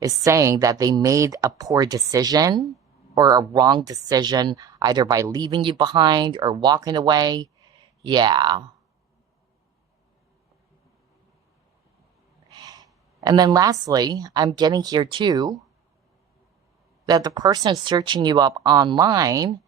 is saying that they made a poor decision or a wrong decision, either by leaving you behind or walking away. Yeah. And then lastly, I'm getting here too, that the person searching you up online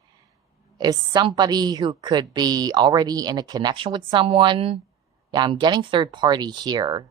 is somebody who could be already in a connection with someone. Yeah, I'm getting third party here.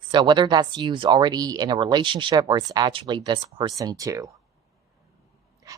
So whether that's you already in a relationship or it's actually this person too.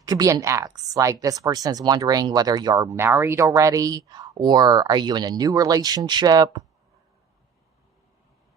Could be an ex, like this person is wondering whether you're married already or are you in a new relationship.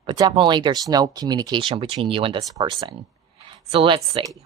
But definitely there's no communication between you and this person. So let's see.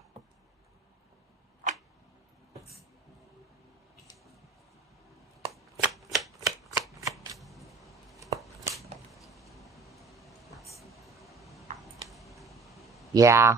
Yeah,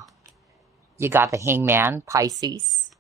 you got the Hangman, Pisces,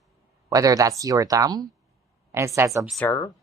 whether that's you or them. And it says observe.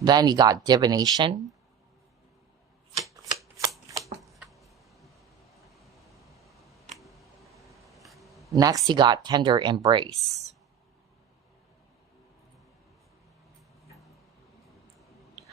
Then you got divination. Next, you got tender embrace.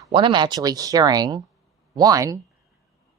What I'm actually hearing, one,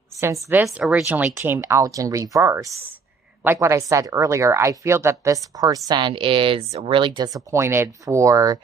since this originally came out in reverse, like what I said earlier, I feel that this person is really disappointed for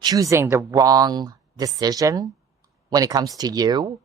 choosing the wrong decision when it comes to you,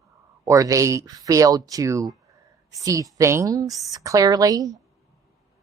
or they failed to see things clearly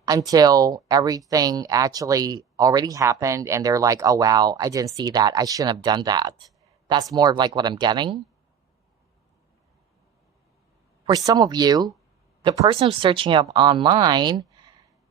until everything actually already happened and they're like, oh wow, I didn't see that, I shouldn't have done that. That's more like what I'm getting. For some of you, the person who's searching up online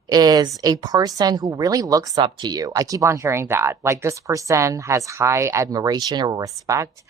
is a person who really looks up to you. I keep on hearing that. Like this person has high admiration or respect.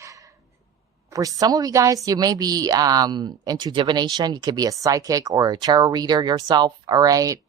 For some of you guys, you may be into divination. You could be a psychic or a tarot reader yourself, all right?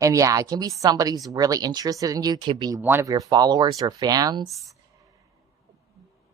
And yeah, it can be somebody who's really interested in you. It could be one of your followers or fans.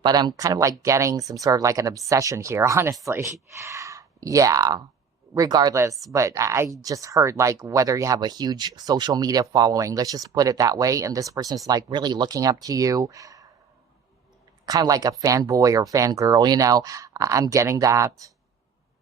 But I'm kind of like getting some sort of like an obsession here, honestly. Yeah, regardless. But I just heard like whether you have a huge social media following, let's just put it that way. And this person's like really looking up to you. Kind of like a fanboy or fangirl, you know. I'm getting that.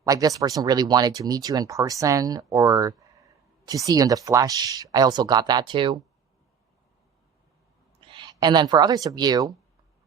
Like this person really wanted to meet you in person or to see you in the flesh. I also got that too. And then for others of you,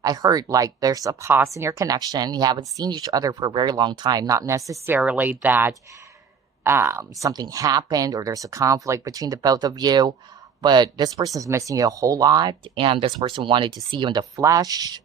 I heard like there's a pause in your connection. You haven't seen each other for a very long time. Not necessarily that something happened or there's a conflict between the both of you, but this person's missing you a whole lot, and this person wanted to see you in the flesh.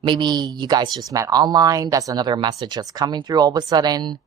Maybe you guys just met online. That's another message that's coming through all of a sudden.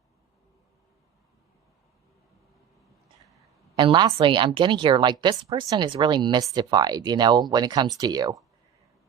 And lastly, I'm getting here, like, this person is really mystified, you know, when it comes to you.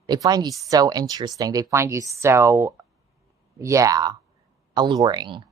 They find you so interesting. They find you so, yeah, alluring.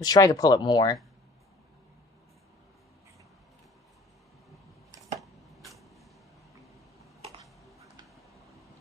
Let's try to pull it more.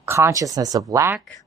Consciousness of lack.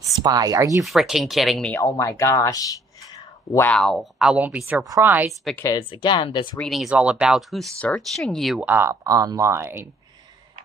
Spy. Are you freaking kidding me? Oh my gosh. Wow. I won't be surprised because, again, this reading is all about who's searching you up online.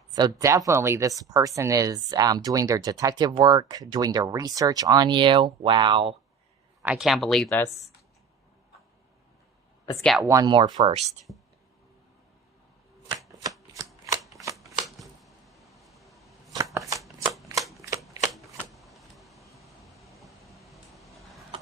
So definitely this person is doing their detective work, doing their research on you. Wow. I can't believe this. Let's get one more first.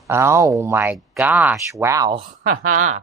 Oh my gosh, wow.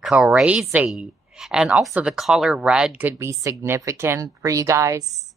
Crazy. And also the color red could be significant for you guys.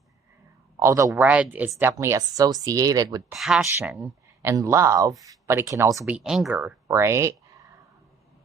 Although red is definitely associated with passion and love, but it can also be anger, right?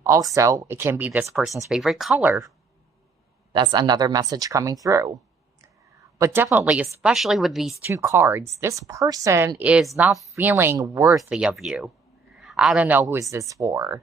Also, it can be this person's favorite color. That's another message coming through. But definitely, especially with these two cards, this person is not feeling worthy of you. I don't know who is this for.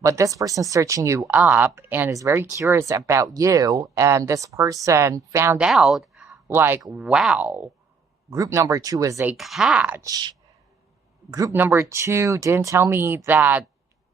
But this person's searching you up and is very curious about you. And this person found out, like, wow, group number 2 is a catch. Group number 2 didn't tell me that.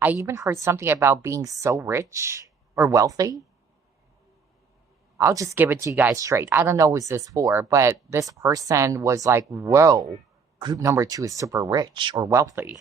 I even heard something about being so rich or wealthy. I'll just give it to you guys straight. I don't know who's this for, but this person was like, whoa, group number 2 is super rich or wealthy.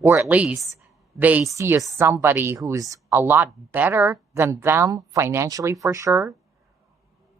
Or at least they see as somebody who's a lot better than them financially for sure,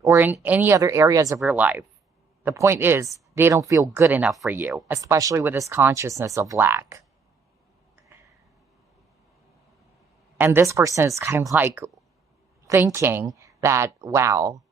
or in any other areas of your life. The point is, they don't feel good enough for you, especially with this consciousness of lack. And this person is kind of like thinking that, wow,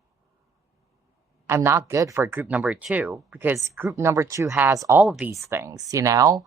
I'm not good for group number 2 because group number 2 has all of these things, you know?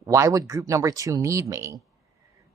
Why would group number 2 need me?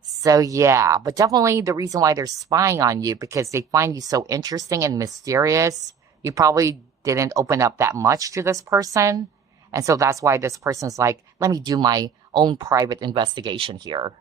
So yeah, but definitely the reason why they're spying on you because they find you so interesting and mysterious. You probably didn't open up that much to this person. And so that's why this person's like, let me do my own private investigation here.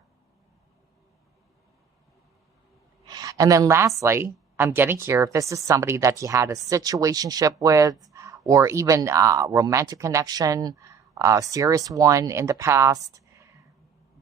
And then lastly, I'm getting here, if this is somebody that you had a situationship with, or even a romantic connection, a serious one in the past,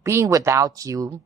being without you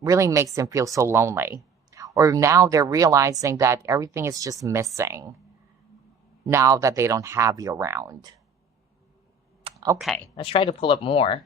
really makes them feel so lonely. Or now they're realizing that everything is just missing now that they don't have you around. Okay, let's try to pull up more.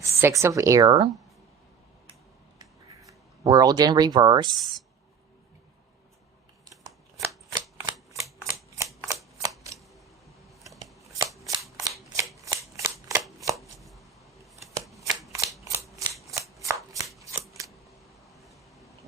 Six of Air, World in Reverse,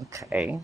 okay,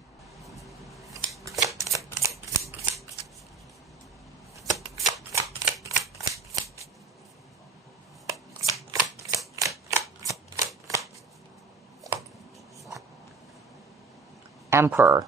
Emperor.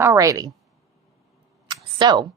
Alrighty. So,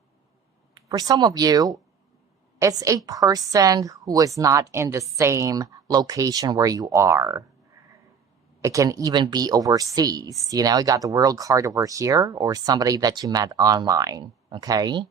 for some of you, it's a person who is not in the same location where you are. It can even be overseas. You know, you got the world card over here, or somebody that you met online. Okay?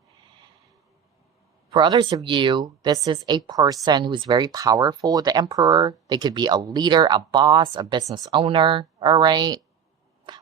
For others of you, this is a person who's very powerful, the Emperor. They could be a leader, a boss, a business owner, all right?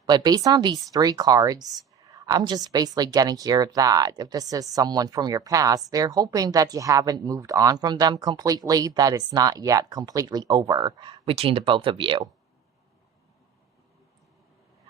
But based on these 3 cards, I'm just basically getting here that if this is someone from your past, they're hoping that you haven't moved on from them completely, that it's not yet completely over between the both of you.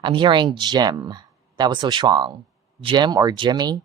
I'm hearing Jim. That was so strong. Jim or Jimmy?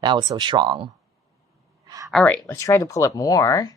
That was so strong. All right, let's try to pull up more.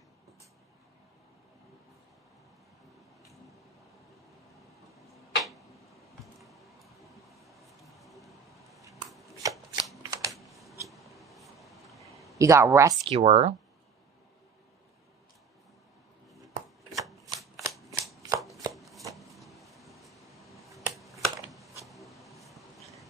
You got Rescuer.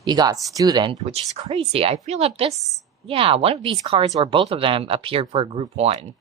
You got Student, which is crazy. I feel like this, yeah, one of these cards or both of them appeared for group 1.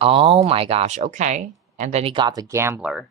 Oh my gosh, okay. And then you got the Gambler.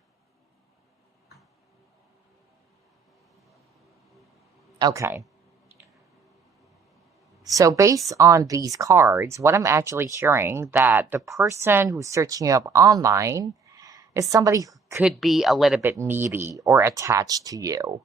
Okay. So based on these cards, what I'm actually hearing that the person who's searching you up online is somebody who could be a little bit needy or attached to you.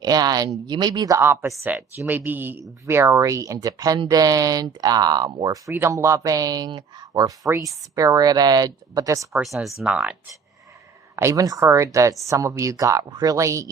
And you may be the opposite. You may be very independent, or freedom loving, or free spirited, but this person is not. I even heard that some of you got really,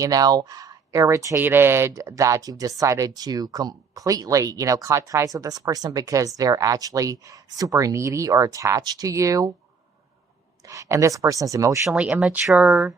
irritated that you've decided to completely, cut ties with this person because they're actually super needy or attached to you. And this person's emotionally immature.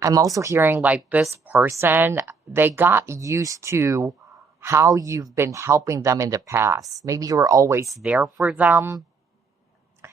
I'm also hearing like this person, they got used to how you've been helping them in the past. Maybe you were always there for them.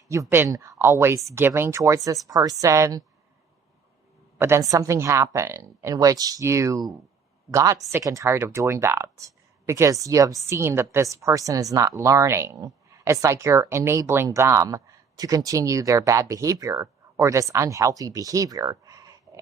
You've been always giving towards this person. But then something happened in which you got sick and tired of doing that because you have seen that this person is not learning. It's like you're enabling them to continue their bad behavior or this unhealthy behavior.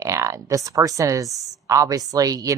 And this person is obviously,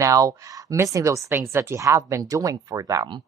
missing those things that you have been doing for them.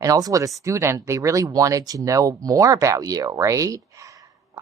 And also with a student, they really wanted to know more about you, right?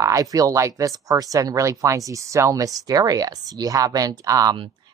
I feel like this person really finds you so mysterious. You haven't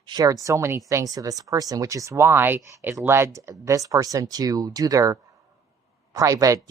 shared so many things to this person, which is why it led this person to do their private,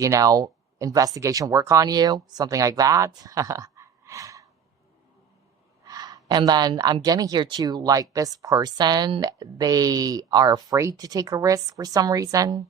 investigation work on you, something like that. And then I'm getting here to like this person, they are afraid to take a risk for some reason.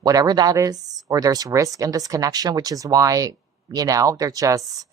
Whatever that is, or there's risk in this connection, which is why, they're just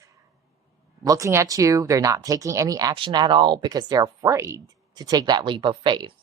looking at you. They're not taking any action at all because they're afraid to take that leap of faith.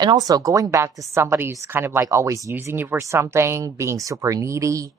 And also going back to somebody who's kind of like always using you for something, being super needy.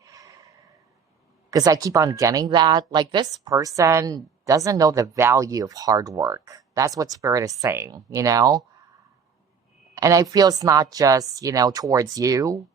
Because I keep on getting that. Like this person doesn't know the value of hard work. That's what Spirit is saying, And I feel it's not just, towards you.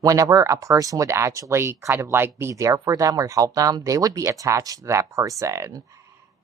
Whenever a person would actually kind of like be there for them or help them, they would be attached to that person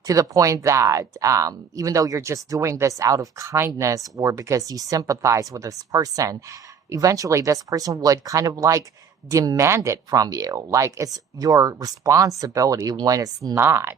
to the point that even though you're just doing this out of kindness or because you sympathize with this person, eventually this person would kind of like demand it from you. Like it's your responsibility when it's not.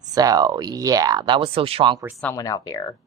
So, yeah, that was so strong for someone out there.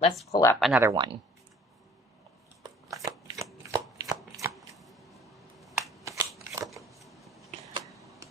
Let's pull up another one.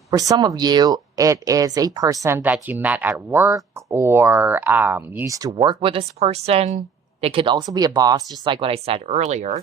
For some of you, it is a person that you met at work or used to work with this person. They could also be a boss, just like what I said earlier.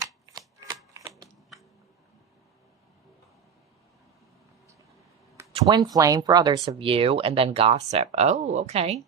Twin flame for others of you, and then gossip. Oh, okay.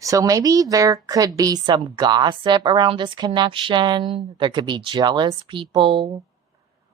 So maybe there could be some gossip around this connection. There could be jealous people,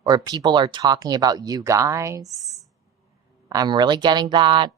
or people are talking about you guys. I'm really getting that.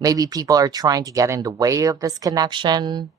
Maybe people are trying to get in the way of this connection.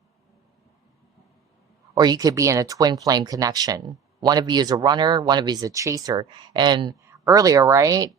Or you could be in a twin flame connection. One of you is a runner, one of you is a chaser. And earlier, right,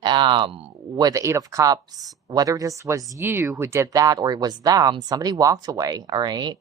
with the Eight of Cups, whether this was you who did that or it was them, somebody walked away, all right?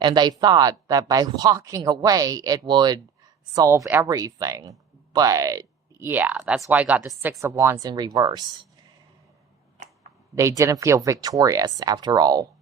And they thought that by walking away, it would solve everything. But yeah, that's why I got the Six of Wands in reverse. They didn't feel victorious after all.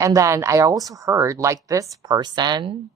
And then I also heard, like, this person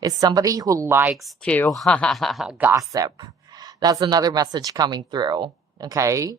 is somebody who likes to gossip. That's another message coming through, okay?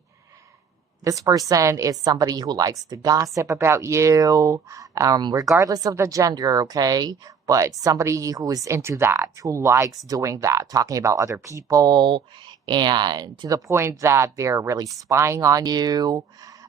This person is somebody who likes to gossip about you, regardless of the gender, okay? But somebody who is into that, who likes doing that, talking about other people, and to the point that they're really spying on you.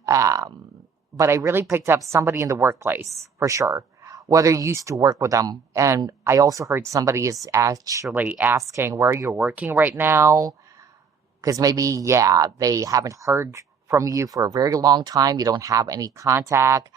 But I really picked up somebody in the workplace, for sure, whether you used to work with them. And I also heard somebody is actually asking where you're working right now, because maybe, yeah, they haven't heard from you for a very long time. You don't have any contact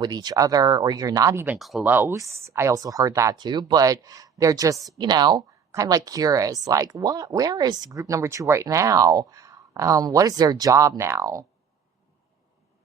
with each other, or you're not even close. I also heard that too, but they're just, you know, kind of like curious, like, where is group number 2 right now? What is their job now?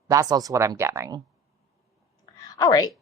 That's also what I'm getting. All right,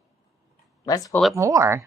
let's pull it more.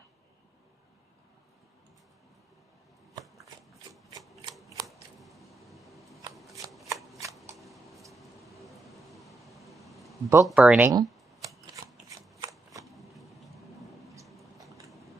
Book burning.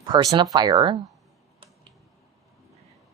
Person of fire.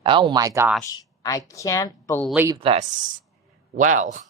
Oh my gosh. I can't believe this. Well,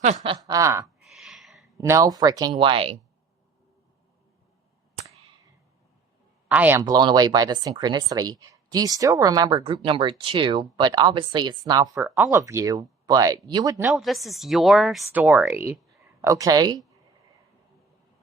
no freaking way. I am blown away by the synchronicity. Do you still remember group number 2? But obviously it's not for all of you, but you would know this is your story, okay?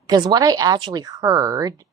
Because what I actually heard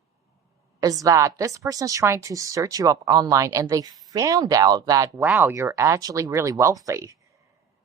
is that this person's trying to search you up online, and they found out that, wow, you're actually really wealthy.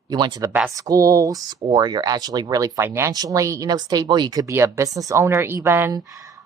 You went to the best schools, or you're actually really financially, you know, stable. You could be a business owner even.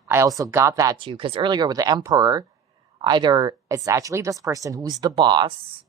I also got that too, because earlier with the Emperor, either it's actually this person who's the boss,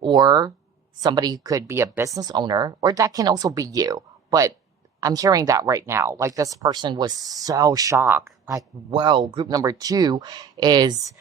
or somebody who could be a business owner, or that can also be you. But I'm hearing that right now. Like, this person was so shocked. Like, whoa, group number 2 is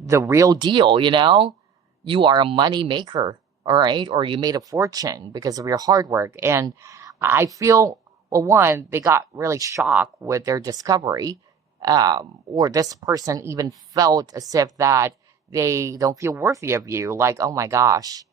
the real deal, you know? You are a money maker, all right? Or you made a fortune because of your hard work. And I feel, well, one, they got really shocked with their discovery. Or this person even felt as if that they don't feel worthy of you. Like, oh my gosh.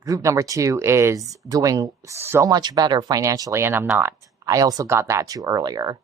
Group number 2 is doing so much better financially, and I'm not. I also got that too earlier.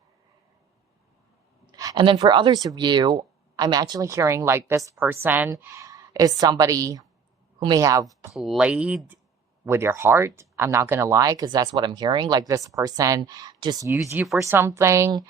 And then for others of you, I'm actually hearing like this person is somebody who may have played with your heart. I'm not going to lie, because that's what I'm hearing. Like, this person just used you for something.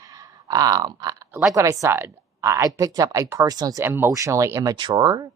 Like what I said, I picked up a person's emotionally immature.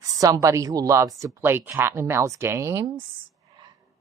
Somebody who loves to play cat and mouse games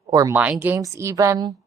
or mind games even.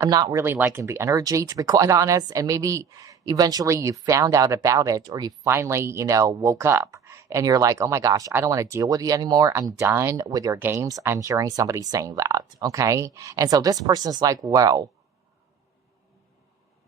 I'm not really liking the energy, to be quite honest. And maybe eventually you found out about it, or you finally, you know, woke up and you're like, oh my gosh, I don't want to deal with you anymore. I'm done with your games. I'm hearing somebody saying that, okay? And so this person's like, well,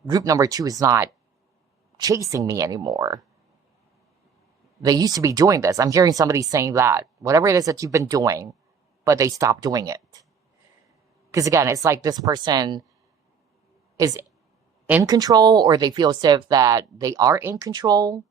group number 2 is not chasing me anymore. They used to be doing this. I'm hearing somebody saying that. Whatever it is that you've been doing, but they stopped doing it. Because again, it's like this person is in control, or they feel as if that they are in control.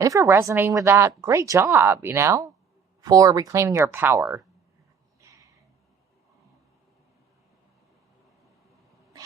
And if you're resonating with that, great job, you know, for reclaiming your power.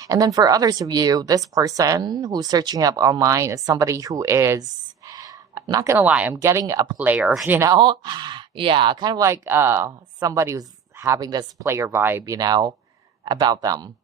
And then for others of you, this person who's searching up online is somebody who is, I'm not going to lie, I'm getting a player, you know? Yeah, kind of like somebody who's having this player vibe, you know, about them.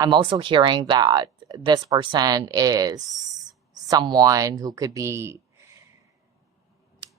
I'm also hearing that this person is someone who could be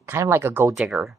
kind of like a gold digger.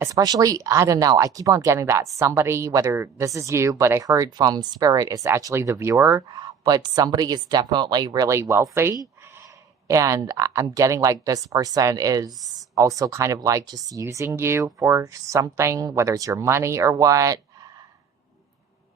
Especially, I don't know, I keep on getting that somebody, whether this is you, but I heard from Spirit it's actually the viewer, but somebody is definitely really wealthy. And I'm getting like this person is also kind of like just using you for something, whether it's your money or what.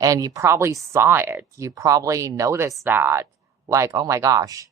And you probably saw it. You probably noticed that. Like, oh my gosh,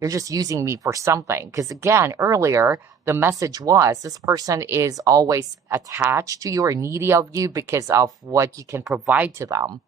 you're just using me for something. Because again, earlier, the message was this person is always attached to you or needy of you because of what you can provide to them.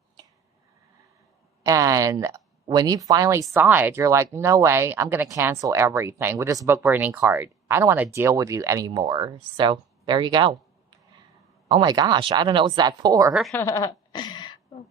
And when you finally saw it, you're like, no way, I'm going to cancel everything with this book burning card. I don't want to deal with you anymore. So there you go. Oh my gosh, I don't know what's that for.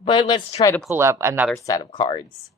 But let's try to pull up another set of cards.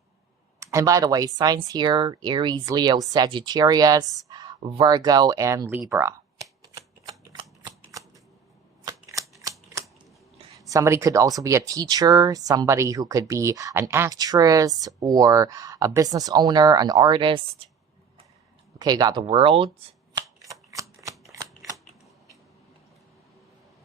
And by the way, signs here, Aries, Leo, Sagittarius, Virgo, and Libra. Somebody could also be a teacher, somebody who could be an actress or a business owner, an artist. Okay, got the World.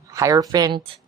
Hierophant.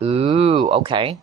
Ooh, okay.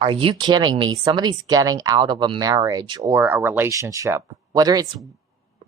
Are you kidding me? Somebody's getting out of a marriage or a relationship. Whether it's,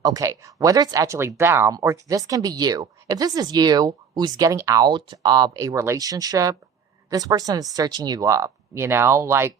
okay, whether it's actually them or this can be you. If this is you who's getting out of a relationship, this person is searching you up, you know? Like,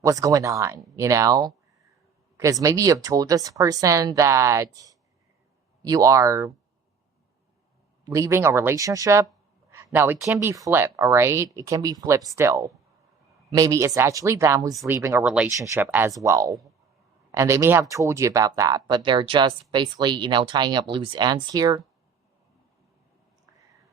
what's going on, you know? Because maybe you've told this person that you are leaving a relationship. Now, it can be flipped, all right? It can be flipped still. Maybe it's actually them who's leaving a relationship as well. And they may have told you about that, but they're just basically, you know, tying up loose ends here.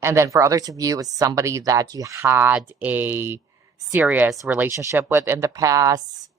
And then for others of you, it's somebody that you had a serious relationship with in the past.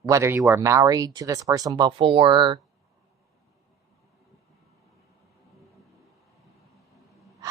Whether you were married to this person before.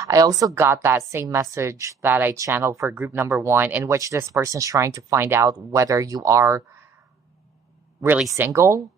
I also got that same message that I channeled for group number 1, in which this person's trying to find out whether you are really single.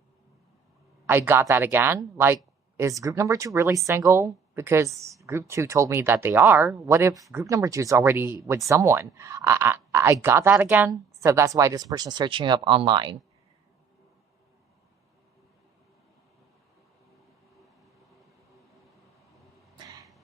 I got that again. Like, is group number 2 really single? Because group 2 told me that they are. What if group number 2 is already with someone? I got that again. So that's why this person's searching up online.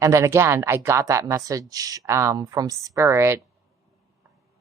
And then again, I got that message from Spirit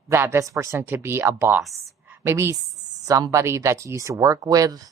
that this person could be a boss. Maybe somebody that you used to work with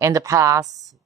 in the past.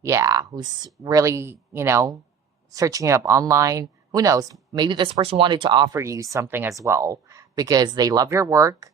Yeah, who's really, you know, searching up online. Who knows? Maybe this person wanted to offer you something as well because they love your work.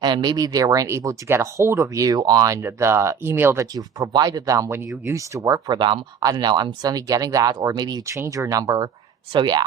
And maybe they weren't able to get a hold of you on the email that you've provided them when you used to work for them. I don't know. I'm suddenly getting that. Or maybe you change your number. So yeah.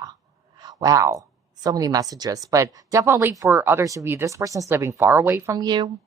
Wow. So many messages. But definitely for others of you, this person's living far away from you.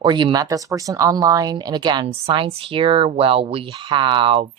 Or you met this person online. And again, signs here, well, we have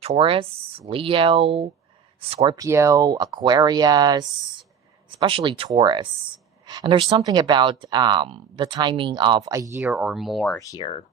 Taurus, Leo, Scorpio, Aquarius, especially Taurus. And there's something about the timing of a year or more here.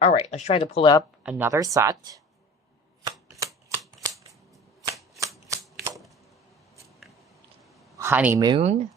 All right, let's try to pull up another set. Honeymoon.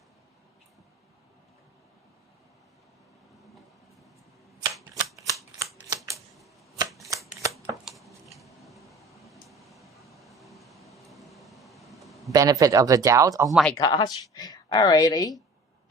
Benefit of the doubt. Oh my gosh. All righty.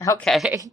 Okay.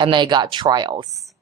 And they got trials.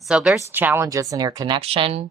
So there's challenges in your connection.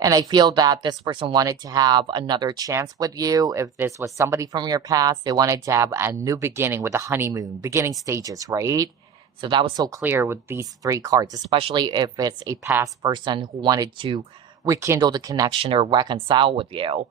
And I feel that this person wanted to have another chance with you. If this was somebody from your past, they wanted to have a new beginning with the honeymoon, beginning stages, right? So that was so clear with these 3 cards, especially if it's a past person who wanted to rekindle the connection or reconcile with you.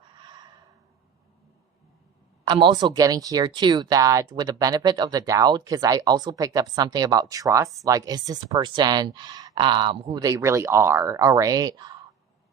I'm also getting here too that with the benefit of the doubt, because I also picked up something about trust. Like, is this person who they really are? All right.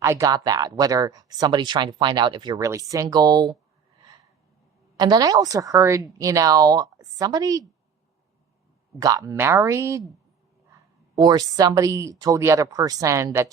I got that. Whether somebody's trying to find out if you're really single. And then I also heard, you know, somebody got married. or somebody told the other person that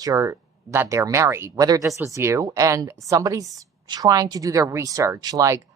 they're married, whether this was you, and somebody's trying to do their research, like,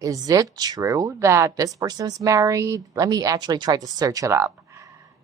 is it true that this person is married? Let me actually try to search it up.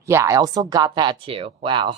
Yeah, I also got that too. Wow.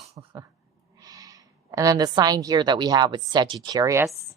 And then the sign here that we have is Sagittarius.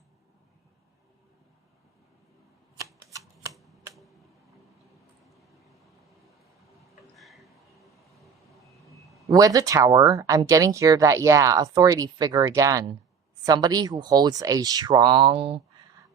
With the Tower, I'm getting here that, yeah, authority figure again. Somebody who holds a strong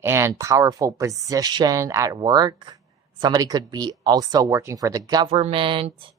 and powerful position at work. Somebody could be also working for the government,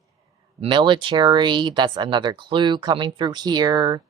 military. That's another clue coming through here.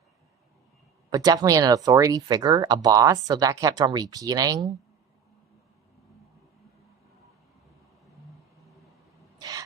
But definitely an authority figure, a boss. So that kept on repeating.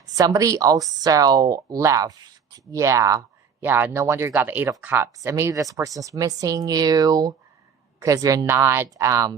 Somebody also left. Yeah. Yeah. No wonder you got the Eight of Cups. And maybe this person's missing you because you're not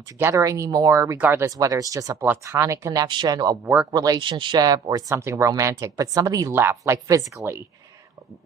together anymore, regardless whether it's just a platonic connection, a work relationship, or something romantic. But somebody left, like physically.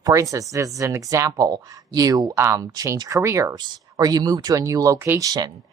For instance, this is an example. You change careers or you move to a new location.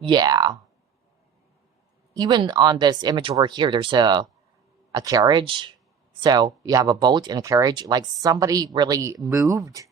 Yeah. Even on this image over here, there's a carriage. So you have a boat and a carriage. Like somebody really moved,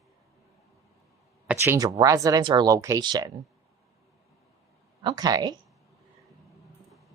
a change of residence or location. Okay.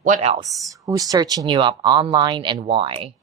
What else? Who's searching you up online and why?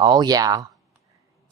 Oh, yeah.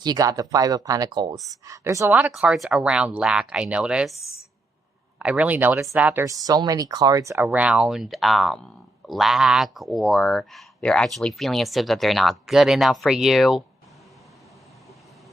You got the Five of Pentacles. There's a lot of cards around lack, I notice. I really noticed that. There's so many cards around lack, or they're actually feeling as if that they're not good enough for you.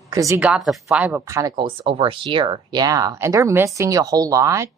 Because you got the Five of Pentacles over here. Yeah. And they're missing you a whole lot.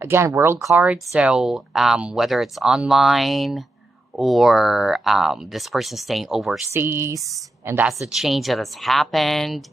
Again, world card. So whether it's online or this person staying overseas, and that's a change that has happened.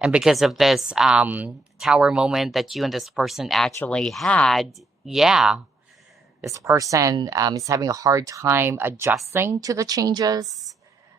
And because of this tower moment that you and this person actually had, yeah, this person is having a hard time adjusting to the changes.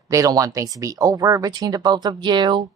They don't want things to be over between the both of you.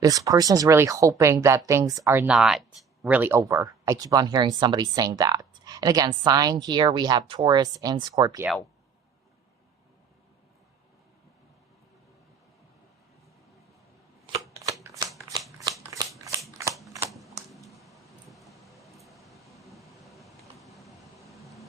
This person's really hoping that things are not really over. I keep on hearing somebody saying that. And again, sign here, we have Taurus and Scorpio.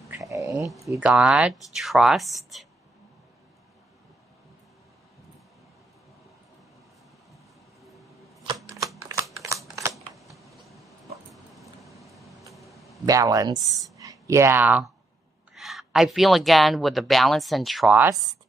Okay, you got trust. Balance. Yeah. I feel again with the balance and trust,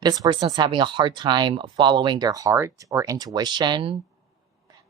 this person's having a hard time following their heart or intuition.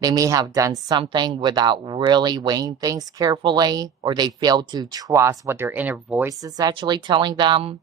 They may have done something without really weighing things carefully, or they fail to trust what their inner voice is actually telling them.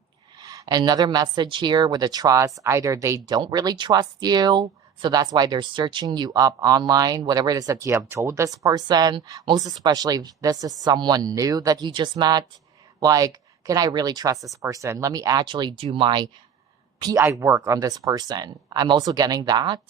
And another message here with the trust, either they don't really trust you, so that's why they're searching you up online, whatever it is that you have told this person, most especially if this is someone new that you just met. Like, can I really trust this person? Let me actually do my PI work on this person. I'm also getting that.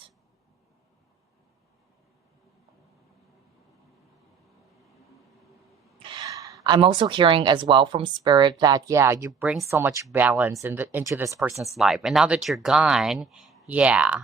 I'm also hearing as well from Spirit that, yeah, you bring so much balance into this person's life. And now that you're gone, yeah,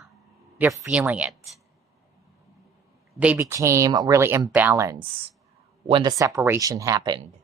they're feeling it. They became really imbalanced when the separation happened.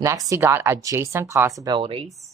Next, you got adjacent possibilities.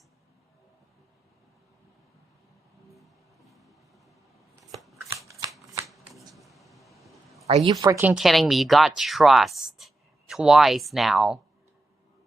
Are you freaking kidding me? You got trust twice now.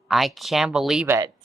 I can't believe it.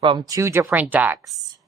From two different decks.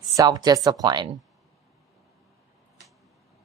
Self-discipline.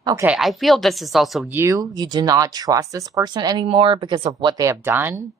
Okay, I feel this is also you. You do not trust this person anymore because of what they have done.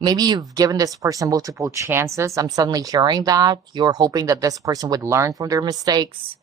Maybe you've given this person multiple chances. I'm suddenly hearing that. You're hoping that this person would learn from their mistakes.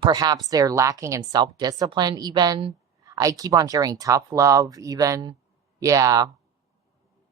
Perhaps they're lacking in self-discipline even. I keep on hearing tough love even. Yeah,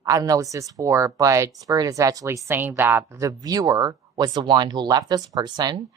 I don't know what this is for, but Spirit is actually saying that the viewer was the one who left this person.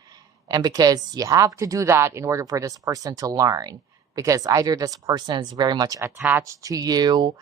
And because you have to do that in order for this person to learn. Because either this person is very much attached to you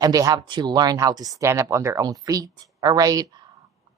and they have to learn how to stand up on their own feet, all right?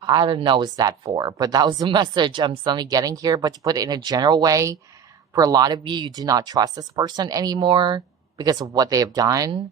I don't know what's that for, but that was the message I'm suddenly getting here. But to put it in a general way, for a lot of you, you do not trust this person anymore because of what they have done.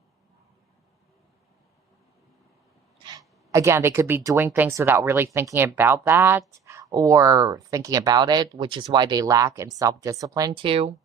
Again, they could be doing things without really thinking about that or thinking about it, which is why they lack in self-discipline too.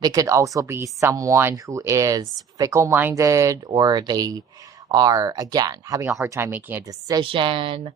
They could also be someone who is fickle-minded, or they are, again, having a hard time making a decision.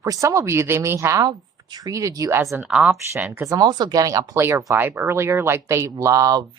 For some of you, they may have treated you as an option, because I'm also getting a player vibe earlier, like they love,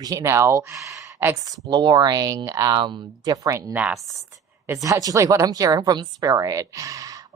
exploring different nests. It's actually what I'm hearing from Spirit.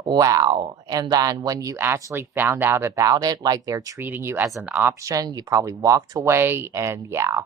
Wow. And then when you actually found out about it, like they're treating you as an option, you probably walked away. And yeah,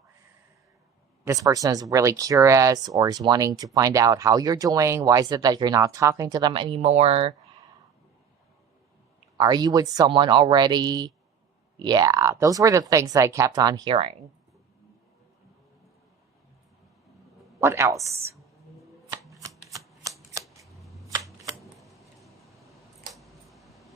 this person is really curious or is wanting to find out how you're doing. Why is it that you're not talking to them anymore? Are you with someone already? Yeah, those were the things that I kept on hearing. What else?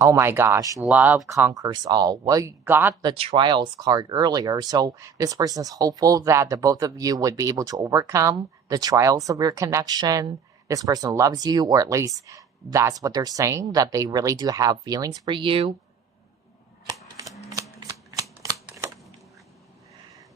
Oh my gosh, love conquers all. Well, you got the trials card earlier, so this person is hopeful that the both of you would be able to overcome the trials of your connection. This person loves you, or at least that's what they're saying, that they really do have feelings for you.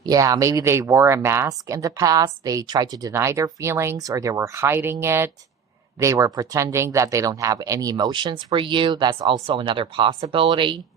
Yeah, maybe they wore a mask in the past. They tried to deny their feelings, or they were hiding it. They were pretending that they don't have any emotions for you. That's also another possibility.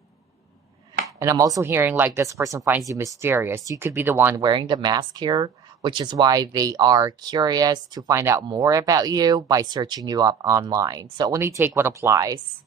And I'm also hearing like this person finds you mysterious. You could be the one wearing the mask here, which is why they are curious to find out more about you by searching you up online. So only take what applies.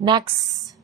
Next.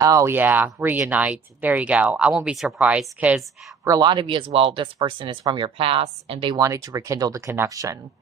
Oh, yeah, reunite. There you go. I won't be surprised because for a lot of you as well, this person is from your past and they wanted to rekindle the connection.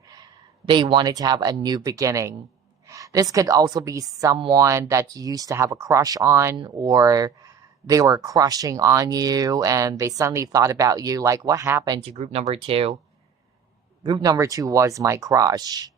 They wanted to have a new beginning. This could also be someone that you used to have a crush on, or they were crushing on you and they suddenly thought about you like, what happened to group number two? Group number two was my crush.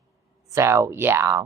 So, yeah,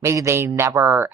maybe they never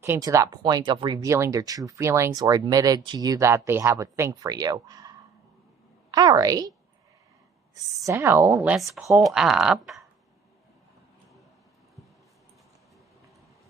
came to that point of revealing their true feelings or admitted to you that they have a thing for you. All right. So, let's pull up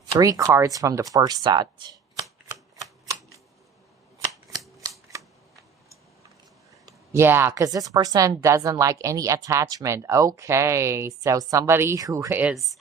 3 cards from the first set. Yeah, because this person doesn't like any attachment. Okay, so somebody who is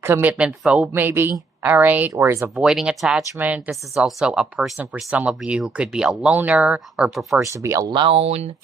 commitment phobe maybe, all right, or is avoiding attachment. This is also a person for some of you who could be a loner or prefers to be alone.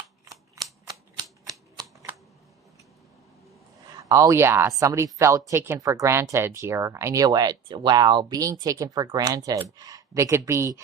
Oh yeah, somebody felt taken for granted here. I knew it. Wow, being taken for granted. They could be,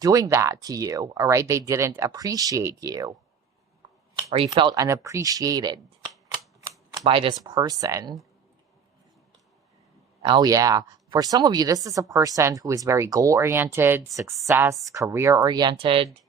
doing that to you, all right? They didn't appreciate you, or you felt unappreciated by this person. Oh, yeah. For some of you, this is a person who is very goal-oriented, success, career-oriented.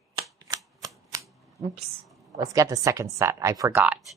Oops. Let's get the second set. I forgot.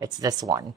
It's this one.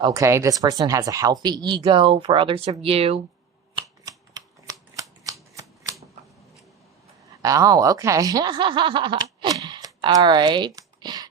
Okay, this person has a healthy ego for others of you. Oh, okay. All right.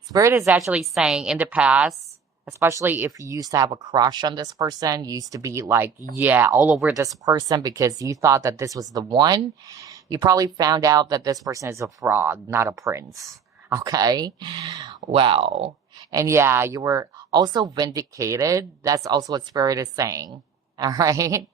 Spirit is actually saying in the past, especially if you used to have a crush on this person, you used to be like, yeah, all over this person because you thought that this was the one. You probably found out that this person is a frog, not a prince. Okay? Well, and yeah, you were also vindicated. That's also what Spirit is saying. All right?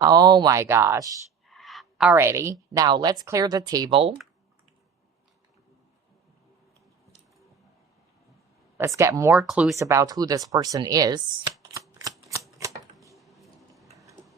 Oh my gosh. Alrighty. Now let's clear the table. Let's get more clues about who this person is.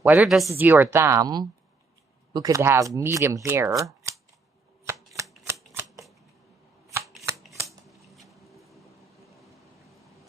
Whether this is you or them, who could have medium hair.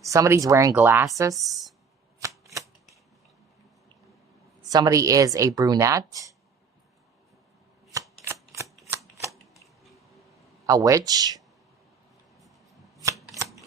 Somebody's wearing glasses. Somebody is a brunette. A witch.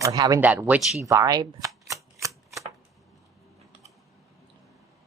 Or having that witchy vibe.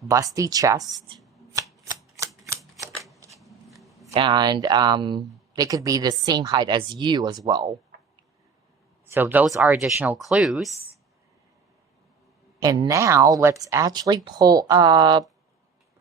Busty chest. And they could be the same height as you as well. So those are additional clues. And now let's actually pull up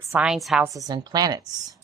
signs, houses, and planets.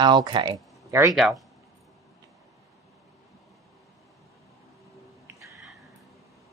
Okay, there you go.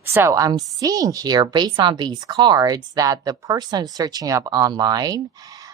So I'm seeing here, based on these cards, that the person who's searching up online,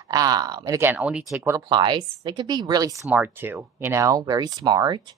and again, only take what applies. They could be really smart too, you know, very smart.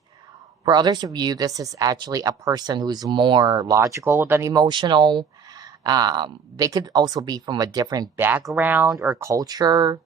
For others of you, this is actually a person who's more logical than emotional. They could also be from a different background or culture.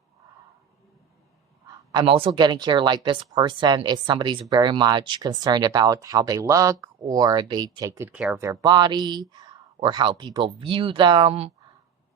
I'm also getting here like this person is somebody who's very much concerned about how they look, or they take good care of their body, or how people view them.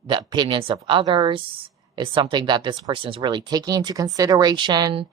The opinions of others is something that this person is really taking into consideration.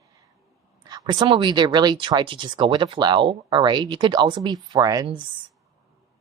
For some of you, they really try to just go with the flow, all right? You could also be friends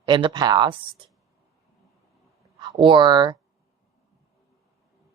in the past, or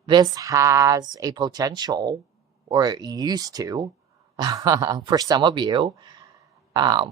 this has a potential, or it used to, for some of you,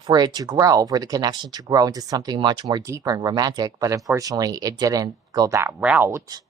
for it to grow, for the connection to grow into something much more deeper and romantic, but unfortunately, it didn't go that route.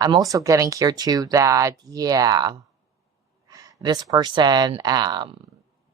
I'm also getting here too that, yeah, this person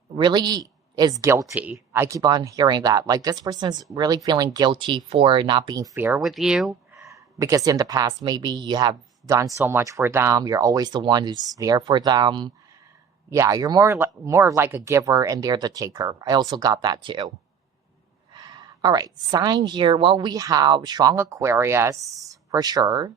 really is guilty. I keep on hearing that. Like, this person's really feeling guilty for not being fair with you, because in the past, maybe you have done so much for them. You're always the one who's there for them. Yeah, you're more like a giver and they're the taker. I also got that too. All right, sign here. Well, we have strong Aquarius for sure.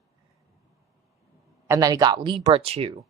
And then you got Libra too.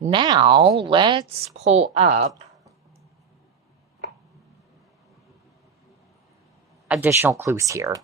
Now, let's pull up additional clues here.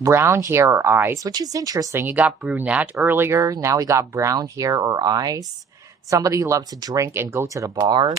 Brown hair or eyes, which is interesting. You got brunette earlier. Now we got brown hair or eyes. Somebody who loves to drink and go to the bar.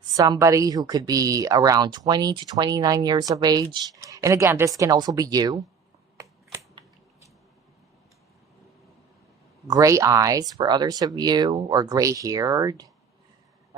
Somebody who could be around 20 to 29 years of age. And again, this can also be you. Gray eyes for others of you, or gray-haired.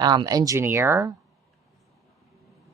Engineer.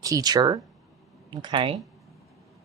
Teacher. Okay.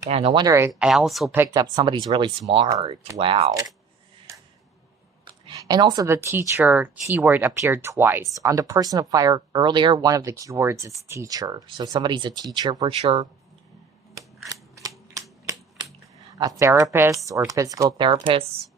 Yeah, no wonder I also picked up somebody's really smart. Wow. And also the teacher keyword appeared twice. On the person of fire earlier, one of the keywords is teacher. So somebody's a teacher for sure. A therapist or physical therapist.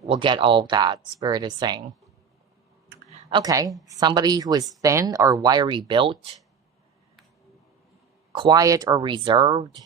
We'll get all of that, Spirit is saying. Okay, somebody who is thin or wiry built, quiet or reserved,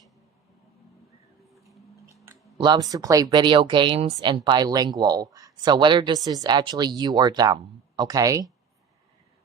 loves to play video games, and bilingual. So whether this is actually you or them, okay?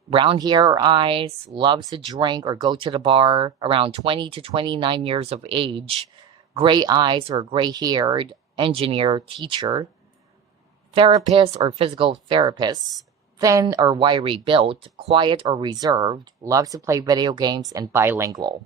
Brown hair or eyes, loves to drink or go to the bar, around 20 to 29 years of age, gray eyes or gray-haired, engineer, teacher, therapist or physical therapist, thin or wiry built, quiet or reserved, loves to play video games, and bilingual.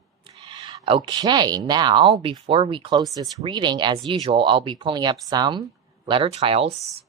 Okay, now before we close this reading, as usual, I'll be pulling up some letter tiles.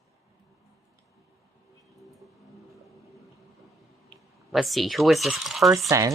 Let's see, who is this person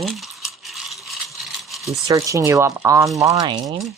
who's searching you up online?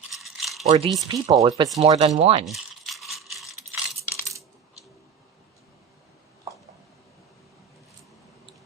Or these people, if it's more than one.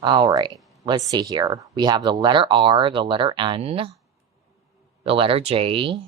All right, let's see here. We have the letter R, the letter N, the letter J,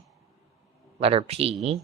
letter P,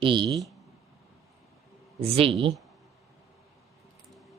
E, Z,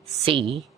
C,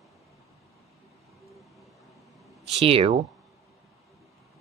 Q,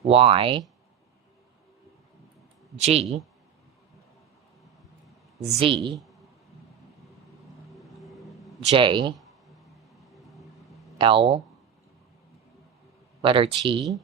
Y, G, Z, J, L, letter T,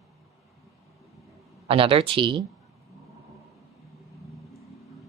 another T,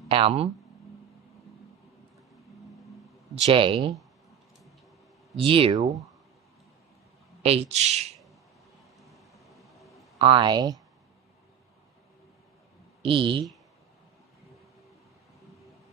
M, J, U, H, I, E,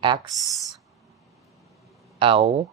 X, L,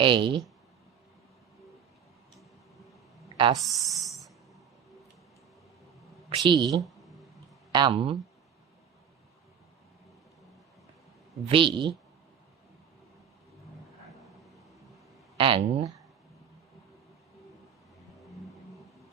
A, S, P, M, V, N,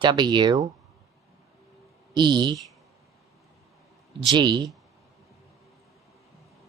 W, E, G,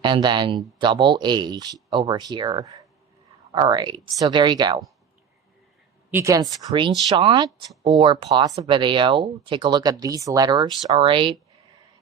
and then double A over here. All right, so there you go. You can screenshot or pause the video. Take a look at these letters, all right?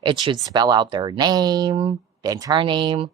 It should spell out their name, the entire name,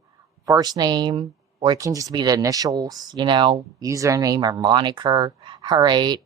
first name, or it can just be the initials, you know, username or moniker, all right?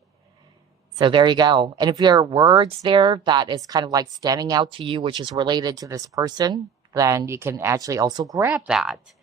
So there you go. And if there are words there that is kind of like standing out to you, which is related to this person, then you can actually also grab that.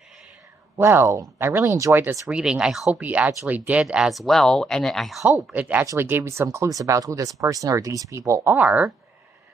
Well, I really enjoyed this reading. I hope you actually did as well. And I hope it actually gave you some clues about who this person or these people are.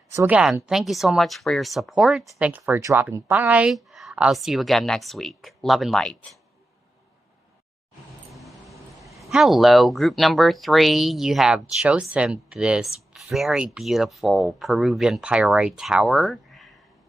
So again, thank you so much for your support. Thank you for dropping by. I'll see you again next week. Love and light. Hello, group number 3. You have chosen this very beautiful Peruvian Pyrite tower.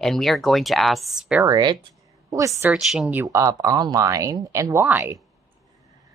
And we are going to ask Spirit, who is searching you up online, and why.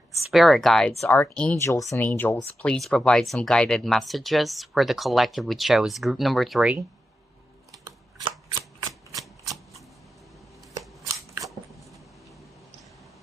Spirit guides, archangels, and angels, please provide some guided messages for the collective we chose, group number 3.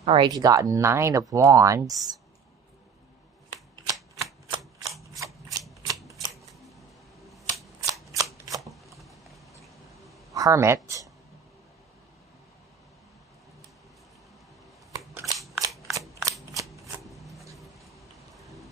All right, you got 9 of Wands. Hermit.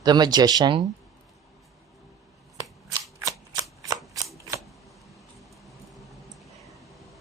The Magician.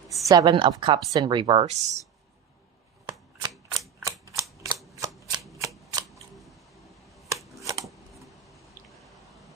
Seven of Cups in reverse.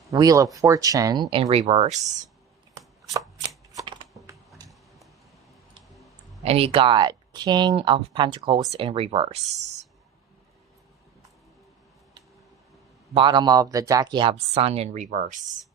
Wheel of Fortune in reverse. And you got King of Pentacles in reverse. Bottom of the deck, you have Sun in reverse.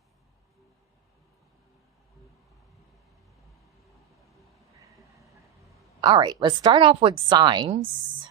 All right, let's start off with signs.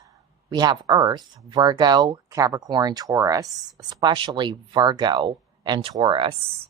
We have Earth, Virgo, Capricorn, Taurus, especially Virgo and Taurus.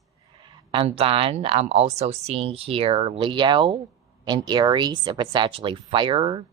And then I'm also seeing here Leo and Aries, if it's actually fire.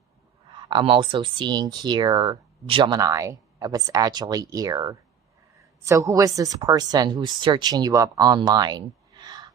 I'm also seeing here Gemini. if it's actually ear. So who is this person who's searching you up online?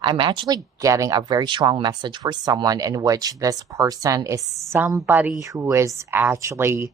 I'm actually getting a very strong message for someone in which this person is somebody who is actually,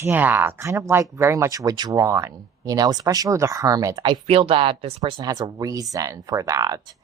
yeah, kind of like very much withdrawn, you know, especially the hermit. I feel that this person has a reason for that.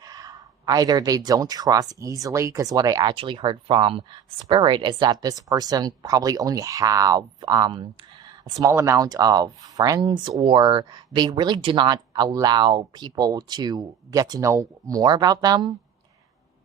Either they don't trust easily, because what I actually heard from Spirit is that this person probably only have a small amount of friends, or they really do not allow people to get to know more about them.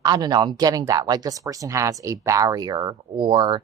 I don't know, I'm getting that. Like this person has a barrier, or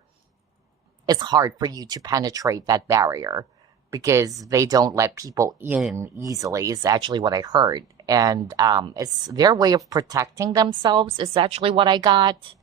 it's hard for you to penetrate that barrier because they don't let people in easily, is actually what I heard. And it's their way of protecting themselves, is actually what I got.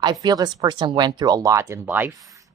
I feel this person went through a lot in life.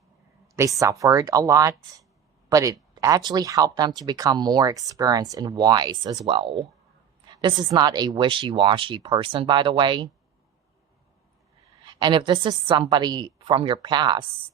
They suffered a lot, but it actually helped them to become more experienced and wise as well. This is not a wishy-washy person, by the way. And if this is somebody from your past,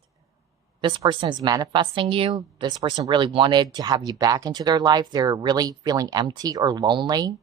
this person is manifesting you. This person really wanted to have you back into their life. They're really feeling empty or lonely.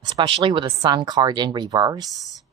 Especially with the Sun card in reverse.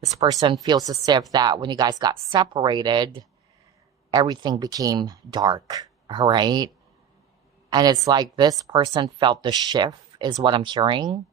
This person feels as if that when you guys got separated, everything became dark. All right? And it's like this person felt the shift, is what I'm hearing.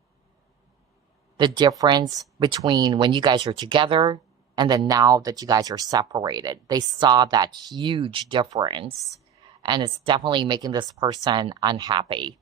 The difference between when you guys are together and then now that you guys are separated. They saw that huge difference. And it's definitely making this person unhappy.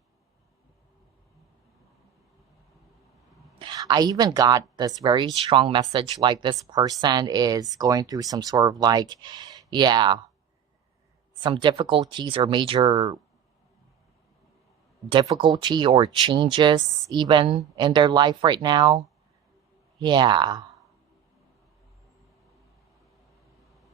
I even got this very strong message like this person is going through some sort of like, yeah, some difficulties or major difficulty or changes even in their life right now. Yeah.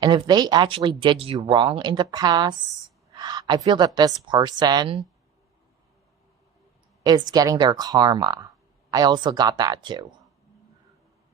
And if they actually did you wrong in the past, I feel that this person is getting their karma. I also got that too,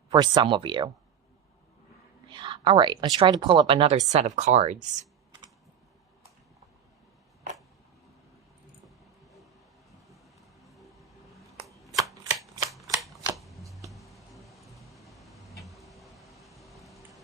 for some of you. All right, let's try to pull up another set of cards.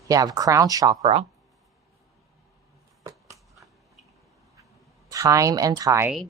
You have Crown Chakra, Time and Tide,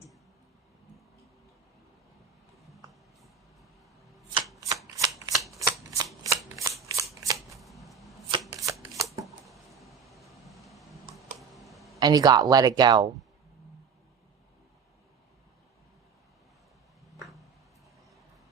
and you got Let It Go.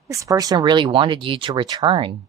This person really wanted you to return.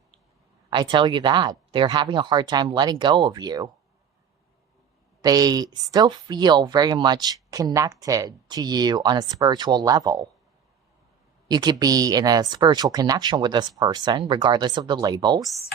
I tell you that. They're having a hard time letting go of you. They still feel very much connected to you on a spiritual level. You could be in a spiritual connection with this person, regardless of the labels.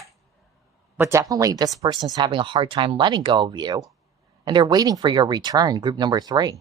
But definitely this person's having a hard time letting go of you. And they're waiting for your return, group number 3.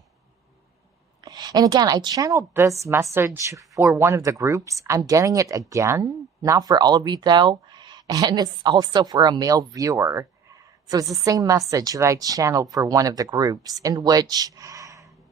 And again, I channeled this message for one of the groups. I'm getting it again, not for all of you though. And it's also for a male viewer. So it's the same message that I channeled for one of the groups, in which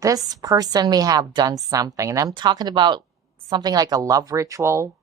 this person may have done something. And I'm talking about something like a love ritual.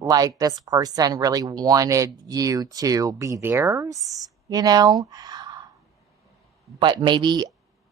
Like this person really wanted you to be theirs, you know? But maybe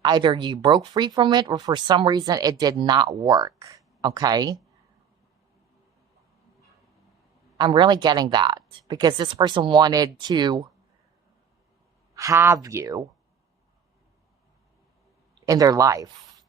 either you broke free from it, or for some reason it did not work, okay? I'm really getting that, because this person wanted to have you in their life.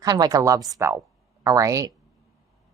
Kind of like a love spell, all right?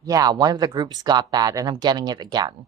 Yeah, one of the groups got that, and I'm getting it again.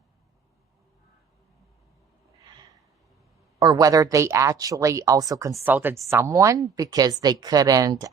Or whether they actually also consulted someone because they couldn't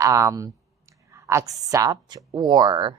accept or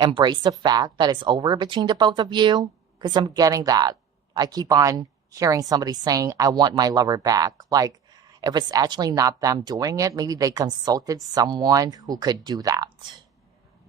embrace the fact that it's over between the both of you. Because I'm getting that. I keep on hearing somebody saying, I want my lover back. Like, if it's actually not them doing it, maybe they consulted someone who could do that.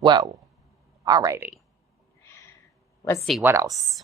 Whoa. Alrighty. Let's see, what else?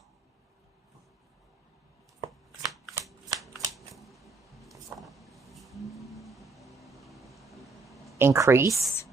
increase.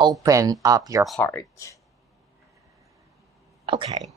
Open up your heart. Okay.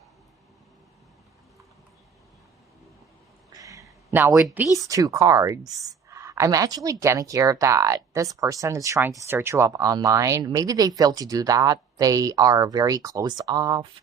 Now with these two cards, I'm actually getting here that this person is trying to search you up online. Maybe they failed to do that. They are very closed off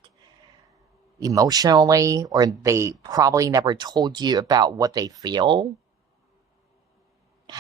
emotionally, or they probably never told you about what they feel.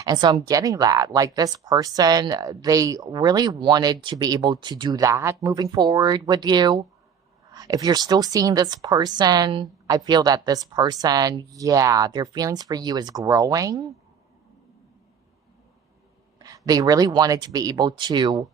And so I'm getting that. Like this person, they really wanted to be able to do that moving forward with you. If you're still seeing this person, I feel that this person, yeah, their feelings for you is growing. They really wanted to be able to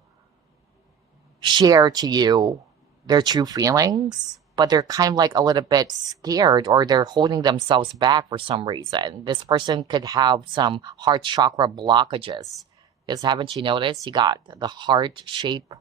share to you their true feelings, but they're kind of like a little bit scared, or they're holding themselves back for some reason. This person could have some heart chakra blockages. Because haven't you noticed? You got the heart-shaped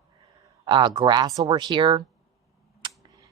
grass over here.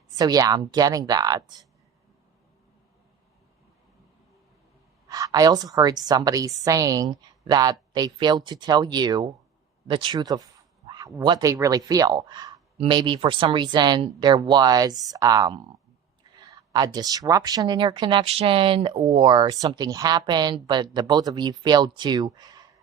So yeah, I'm getting that. I also heard somebody saying that they failed to tell you the truth of what they really feel. Maybe for some reason there was a disruption in your connection, or something happened, but the both of you failed to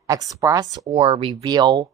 express or reveal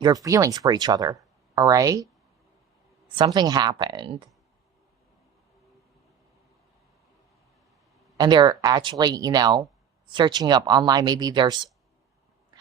your feelings for each other. All right? Something happened. And they're actually, you know, searching up online. Maybe there's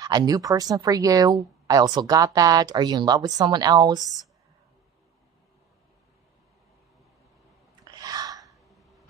a new person for you. I also got that. Are you in love with someone else?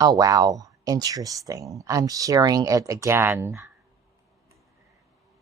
Oh, wow. Interesting. I'm hearing it again.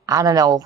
I don't know,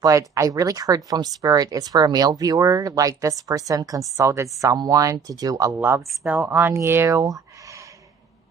but I really heard from Spirit, it's for a male viewer. Like this person consulted someone to do a love spell on you.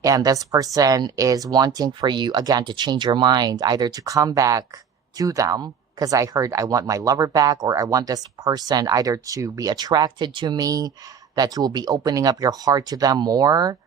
And this person is wanting for you, again, to change your mind, either to come back to them, because I heard I want my lover back, or I want this person either to be attracted to me, that you will be opening up your heart to them more,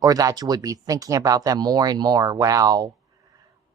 or that you would be thinking about them more and more. Wow.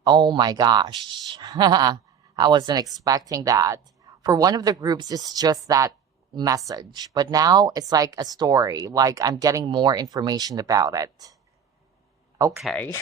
Oh my gosh. I wasn't expecting that. For one of the groups, it's just that message. But now it's like a story. Like I'm getting more information about it. Okay.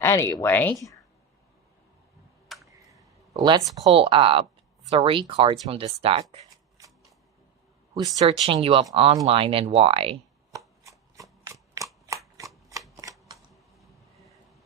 Anyway, let's pull up 3 cards from this deck. Who's searching you up online and why?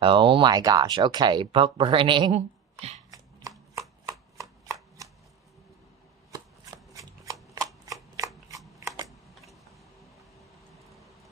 Oh my gosh. Okay. Book burning.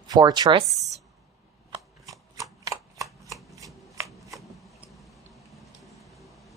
Fortress.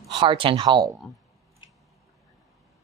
Heart and home.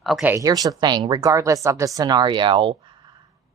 Okay, here's the thing. Regardless of the scenario,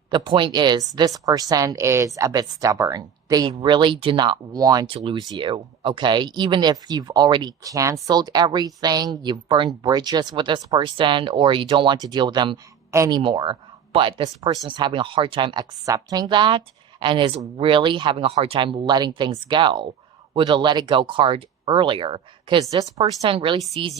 the point is this person is a bit stubborn. They really do not want to lose you, okay? Even if you've already canceled everything, you've burned bridges with this person, or you don't want to deal with them anymore. But this person's having a hard time accepting that, and is really having a hard time letting things go with a let it go card earlier. Because this person really sees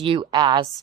you as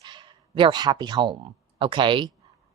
their happy home, okay?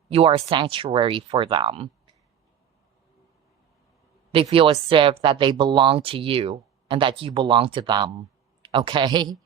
You are a sanctuary for them. They feel as if that they belong to you and that you belong to them, okay?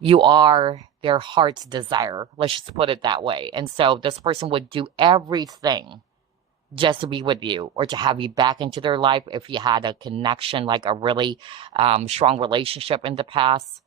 You are their heart's desire. Let's just put it that way. And so this person would do everything just to be with you, or to have you back into their life if you had a connection, like a really strong relationship in the past.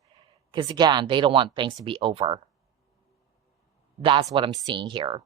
Because again, they don't want things to be over. That's what I'm seeing here.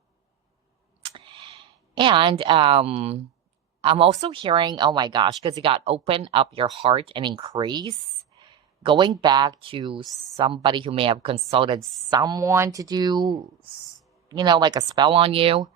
And I'm also hearing, oh my gosh, because you got open up your heart and increase. Going back to somebody who may have consulted someone to do, you know, like a spell on you.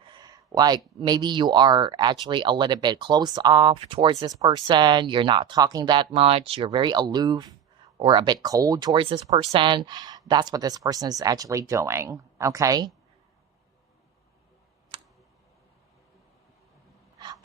Like maybe you are actually a little bit close off towards this person. You're not talking that much. You're very aloof or a bit cold towards this person. That's what this person is actually doing. Okay.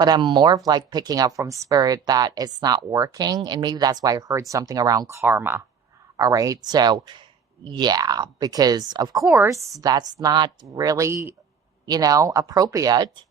But I'm more of like picking up from spirit that it's not working. And maybe that's why I heard something around karma. All right. So, yeah, because of course, that's not really, appropriate.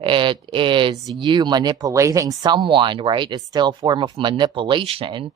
It is you manipulating someone, right? It's still a form of manipulation.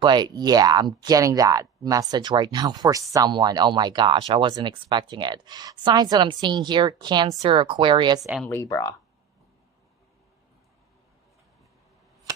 But yeah, I'm getting that message right now for someone. Oh my gosh, I wasn't expecting it. Signs that I'm seeing here, Cancer, Aquarius, and Libra.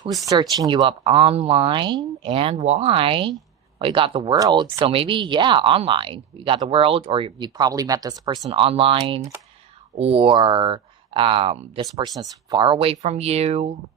Who's searching you up online and why? Well, you got the world, so maybe, yeah, online. You got the world, or you probably met this person online, or this person's far away from you.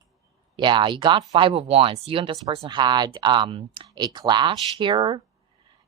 Yeah, you got Five of Wands. You and this person had a clash here,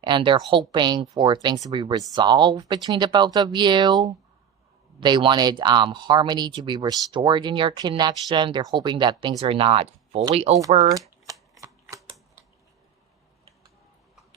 and they're hoping for things to be resolved between the both of you. They wanted harmony to be restored in your connection. They're hoping that things are not fully over.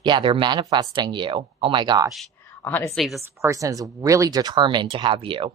Yeah, they're manifesting you. Oh my gosh. Honestly, this person is really determined to have you.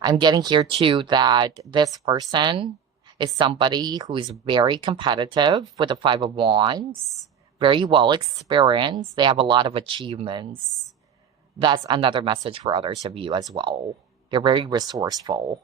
I'm getting here too that this person is somebody who is very competitive with the Five of Wands, very well experienced. They have a lot of achievements. That's another message for others of you as well. They're very resourceful.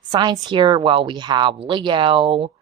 Signs here, well, we have Leo,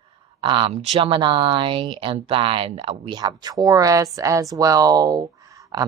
Gemini, and then we have Taurus as well,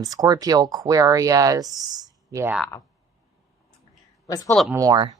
Scorpio, Aquarius. Yeah. Let's pull up more.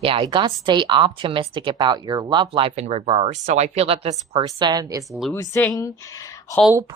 Yeah, you gotta stay optimistic about your love life in reverse. So I feel that this person is losing hope,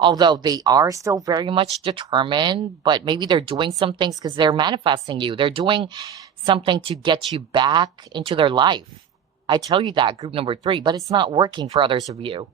although they are still very much determined, but maybe they're doing some things because they're manifesting you. They're doing something to get you back into their life. I tell you that, group number 3, but it's not working for others of you.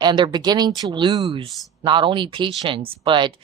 And they're beginning to lose not only patience, but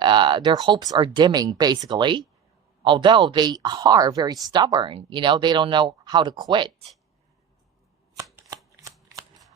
their hopes are dimming, basically. Although they are very stubborn, they don't know how to quit.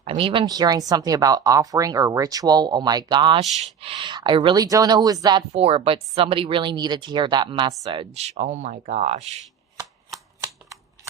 I'm even hearing something about offering or ritual. Oh my gosh. I really don't know who is that for, but somebody really needed to hear that message. Oh my gosh.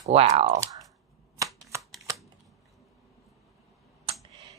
Wow.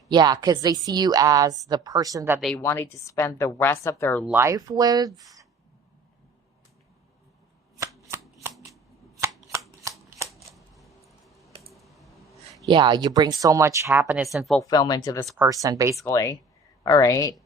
Yeah, because they see you as the person that they wanted to spend the rest of their life with. Yeah, you bring so much happiness and fulfillment to this person, basically. All right.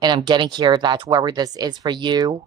And I'm getting here that whoever this is for you,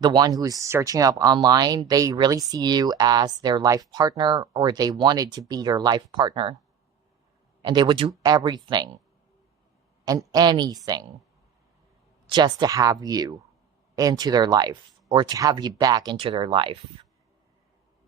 the one who's searching up online, they really see you as their life partner, or they wanted to be your life partner. And they would do everything and anything just to have you into their life, or to have you back into their life.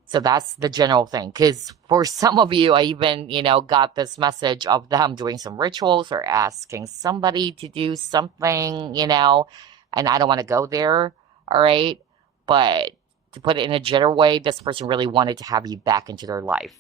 So that's the general thing. Because for some of you, I even, got this message of them doing some rituals or asking somebody to do something, and I don't want to go there, all right? But to put it in a general way, this person really wanted to have you back into their life.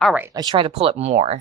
All right, let's try to pull it more.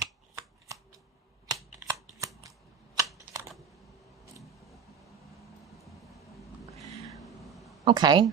Okay.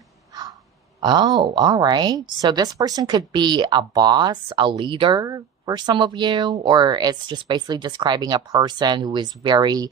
Oh, all right. So this person could be a boss, a leader for some of you, or it's just basically describing a person who is very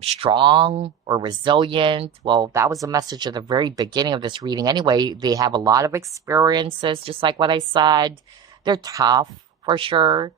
strong or resilient. Well, that was a message at the very beginning of this reading anyway. They have a lot of experiences, just like what I said. They're tough, for sure.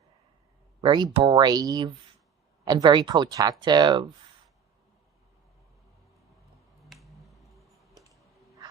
Very brave and very protective.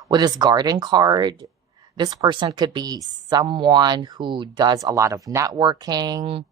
With this garden card, this person could be someone who does a lot of networking,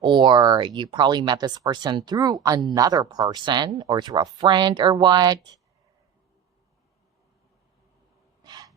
or you probably met this person through another person or through a friend or what.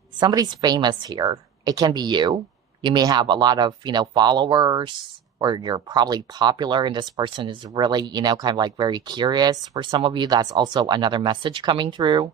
Somebody's famous here. It can be you. You may have a lot of, followers, or you're probably popular, and this person is really, kind of like very curious. For some of you, that's also another message coming through.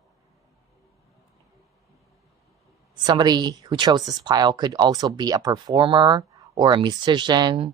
Somebody who chose this pile could also be a performer or a musician,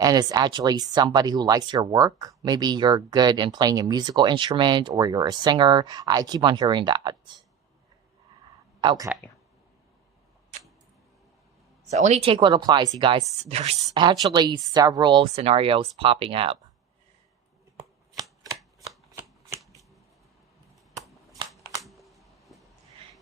and it's actually somebody who likes your work. Maybe you're good in playing a musical instrument or you're a singer. I keep on hearing that. Okay. So only take what applies, you guys. There's actually several scenarios popping up.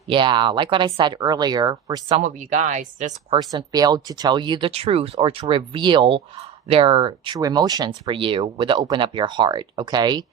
Yeah, like what I said earlier, for some of you guys, this person failed to tell you the truth or to reveal their true emotions for you with to open up your heart, okay?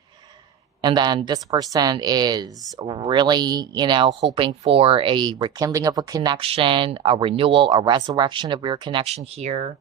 And then this person is really, hoping for a rekindling of a connection, a renewal, a resurrection of your connection here.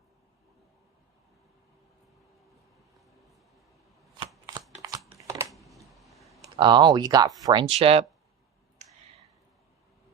Oh, you got friendship.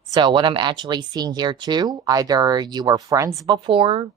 So what I'm actually seeing here too, either you were friends before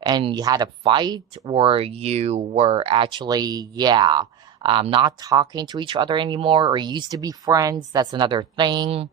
and you had a fight, or you were actually, not talking to each other anymore, or you used to be friends. That's another thing.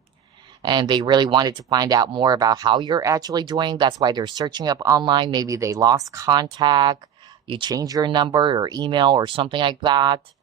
And they really wanted to find out more about how you're actually doing. That's why they're searching up online. Maybe they lost contact. You change your number or email or something like that.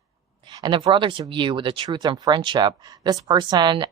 And then for others of you with the truth and friendship, this person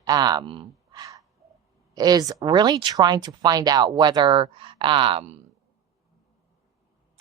is really trying to find out whether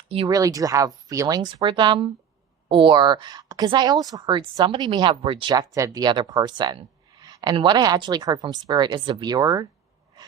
you really do have feelings for them, or because I also heard somebody may have rejected the other person. And what I actually heard from Spirit is the viewer.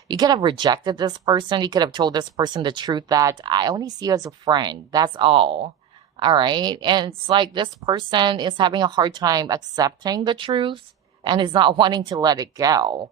You could have rejected this person. You could have told this person the truth that I only see you as a friend. That's all. All right. And it's like this person is having a hard time accepting the truth and is not wanting to let it go.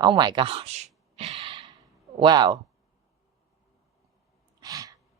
Oh my gosh. Wow.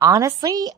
Honestly,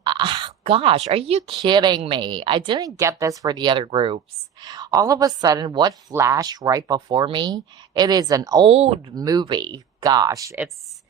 gosh, are you kidding me? I didn't get this for the other groups. All of a sudden, what flashed right before me? It is an old movie. Gosh, it's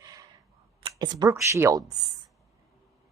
Brooke Shields.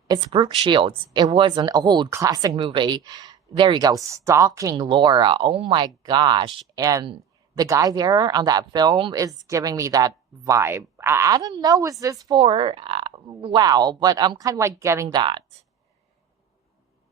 It's Brooke Shields. It was an old classic movie. There you go, Stalking Laura. Oh my gosh. And the guy there on that film is giving me that vibe. I don't know who's this for. Wow, but I'm kind of like getting that.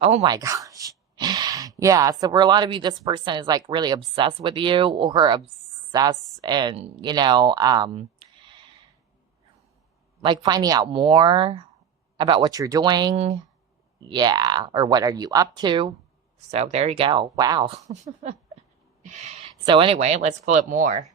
Oh my gosh. Yeah, so for a lot of you, this person is like really obsessed with you, or obsessed and, like finding out more about what you're doing. Yeah, or what are you up to? So there you go. Wow. So anyway, let's pull it more.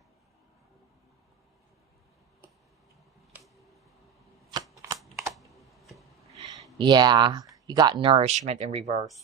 Yeah, you got nourishment in reverse.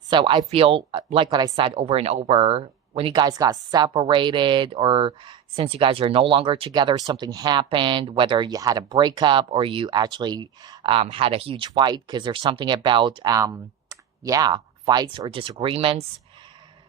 So I feel like what I said over and over, when you guys got separated, or since you guys are no longer together, something happened, whether you had a breakup or you actually had a huge fight, because there's something about, fights or disagreements.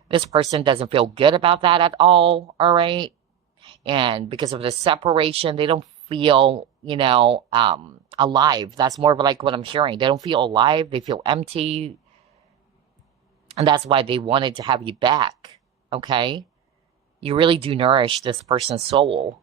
This person doesn't feel good about that at all right? And because of the separation, they don't feel, alive. That's more of like what I'm hearing. They don't feel alive. They feel empty. And that's why they wanted to have you back. Okay? You really do nourish this person's soul.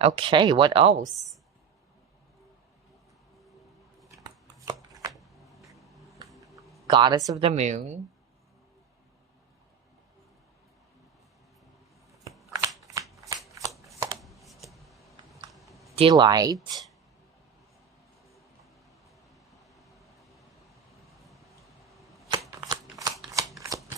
Okay, what else? Goddess of the Moon. Delight.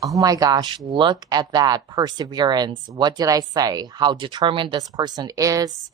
Oh my gosh, look at that perseverance. What did I say? How determined this person is.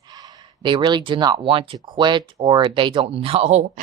They really do not want to quit, or they don't know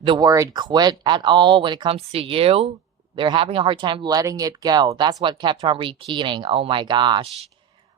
the word quit at all when it comes to you. They're having a hard time letting it go. That's what kept on repeating. Oh my gosh.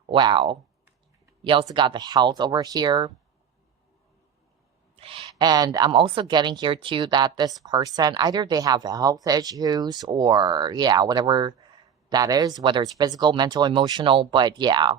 Wow. You also got the health over here. And I'm also getting here too that this person, either they have health issues or, whatever that is, whether it's physical, mental, emotional, but yeah.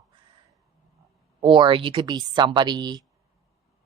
Or you could be somebody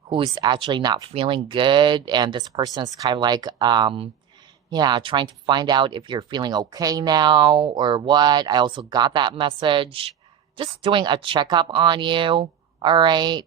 who's actually not feeling good, and this person's kind of like, trying to find out if you're feeling okay now or what. I also got that message. Just doing a checkup on you. all right?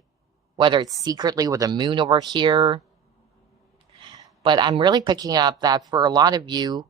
Whether it's secretly with a moon over here. But I'm really picking up that for a lot of you,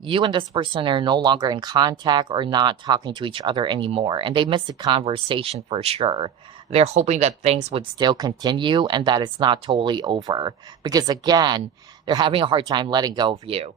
you and this person are no longer in contact or not talking to each other anymore. And they missed the conversation for sure. They're hoping that things would still continue and that it's not totally over. Because again, they're having a hard time letting go of you.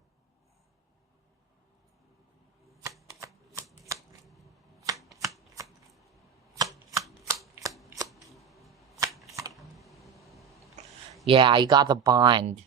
Yeah, you got the bond.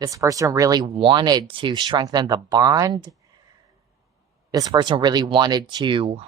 This person really wanted to strengthen the bond. This person really wanted to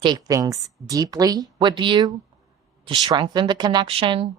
take things deeply with you to strengthen the connection.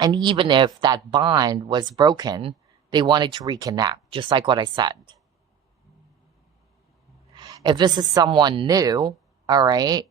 And even if that bond was broken, they wanted to reconnect, just like what I said. If this is someone new, all right,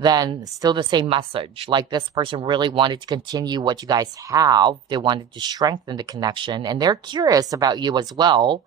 then still the same message. Like this person really wanted to continue what you guys have. They wanted to strengthen the connection. And they're curious about you as well.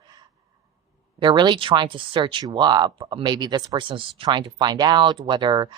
They're really trying to search you up. Maybe this person's trying to find out whether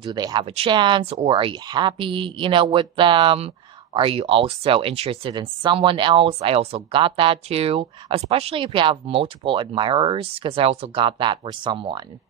do they have a chance, or are you happy, with them? Are you also interested in someone else? I also got that too, especially if you have multiple admirers, because I also got that for someone.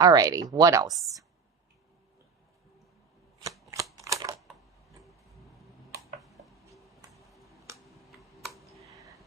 Alrighty, what else?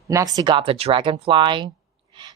Next, you got the dragonfly.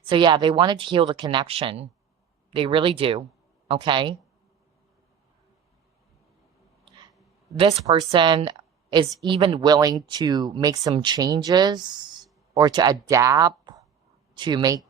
So yeah, they wanted to heal the connection. They really do. Okay? This person is even willing to make some changes or to adapt, to make,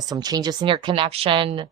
some changes in your connection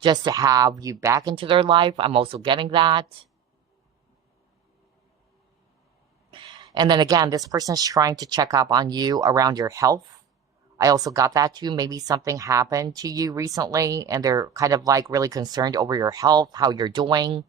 just to have you back into their life. I'm also getting that. And then again, this person's trying to check up on you around your health. I also got that too. Maybe something happened to you recently and they're kind of like really concerned over your health, how you're doing.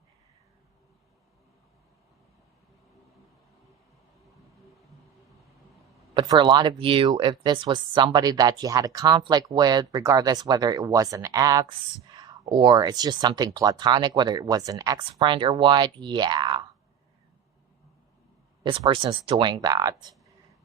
But for a lot of you, if this was somebody that you had a conflict with, regardless whether it was an ex or it's just something platonic, whether it was an ex-friend or what, yeah. This person's doing that,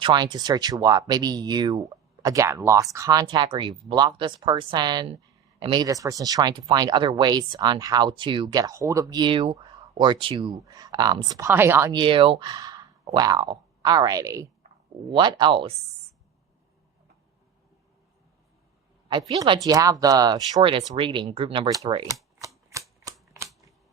trying to search you up. Maybe you, again, lost contact or you've blocked this person. And maybe this person's trying to find other ways on how to get a hold of you or to spy on you. Wow. Alrighty. What else? I feel that you have the shortest reading, group number 3.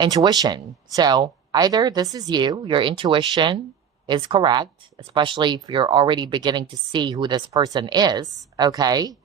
Intuition. So either this is you, your intuition is correct, especially if you're already beginning to see who this person is, okay?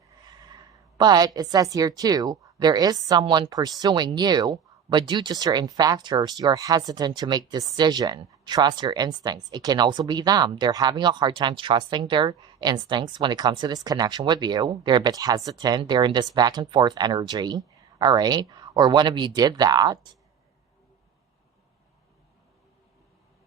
But it says here too, there is someone pursuing you, but due to certain factors, you're hesitant to make decision. Trust your instincts. It can also be them. They're having a hard time trusting their instincts when it comes to this connection with you. They're a bit hesitant. They're in this back and forth energy, all right? Or one of you did that.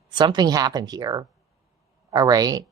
Something happened here, all right?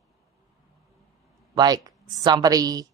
Like somebody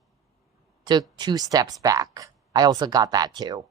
took 2 steps back. I also got that too.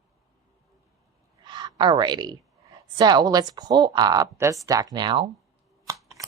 Alrighty, so let's pull up this deck now.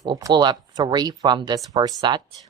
We'll pull up 3 from this first set.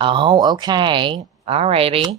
Oh, okay. Alrighty.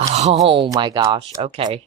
Oh my gosh, okay.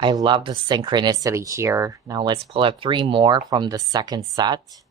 I love the synchronicity here. Now let's pull up 3 more from the second set.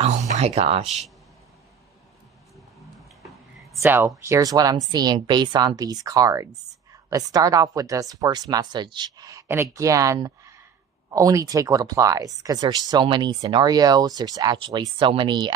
Oh my gosh. So here's what I'm seeing based on these cards. Let's start off with this first message. And again, only take what applies because there's so many scenarios. There's actually so many,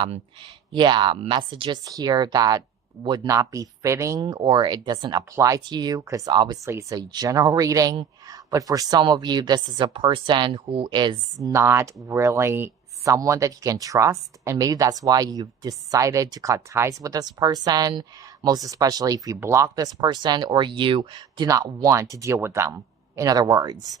yeah, messages here that would not be fitting or it doesn't apply to you because obviously it's a general reading. But for some of you, this is a person who is not really someone that you can trust. And maybe that's why you've decided to cut ties with this person, most especially if you block this person or you do not want to deal with them. In other words,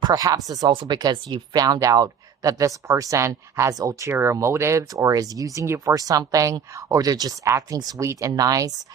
perhaps it's also because you found out that this person has ulterior motives or is using you for something, or they're just acting sweet and nice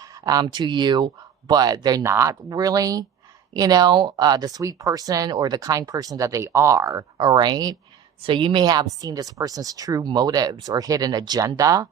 to you, but they're not really, the sweet person or the kind person that they are, all right? So you may have seen this person's true motives or hidden agenda,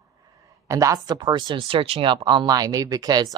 and that's the person searching up online, maybe because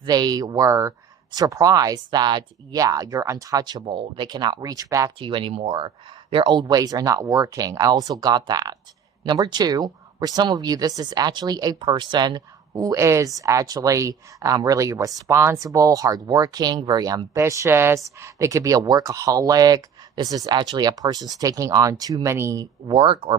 they were surprised that, yeah, you're untouchable. They cannot reach back to you anymore. Their old ways are not working. I also got that. Number two, for some of you, this is actually a person who is actually really responsible, hardworking, very ambitious. They could be a workaholic. This is actually a person who's taking on too many work or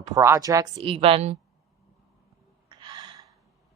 projects even.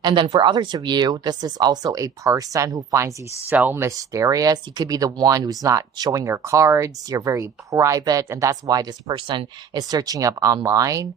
And then for others of you, this is also a person who finds you so mysterious. You could be the one who's not showing your cards. You're very private. And that's why this person is searching up online.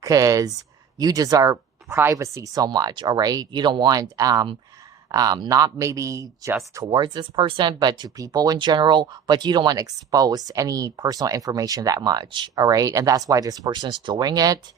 Because you deserve privacy so much, all right? You don't want, not maybe just towards this person, but to people in general. But you don't want to expose any personal information that much, all right? And that's why this person's doing it.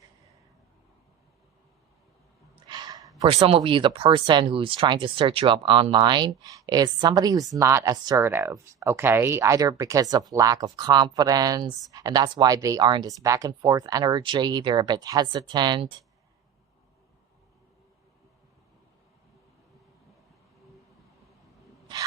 For some of you, the person who's trying to search you up online is somebody who's not assertive, okay? Either because of lack of confidence, and that's why they are in this back and forth energy. They're a bit hesitant.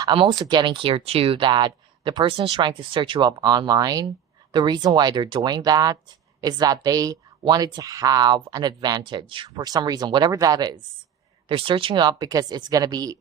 I'm also getting here, too, that the person's trying to search you up online. The reason why they're doing that is that they wanted to have an advantage for some reason, whatever that is. They're searching up because it's going to be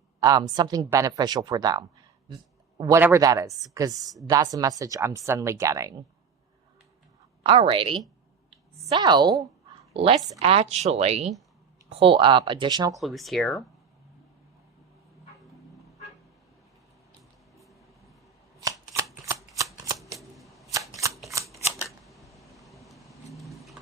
something beneficial for them, whatever that is, because that's the message I'm suddenly getting. Alrighty, so let's actually pull up additional clues here.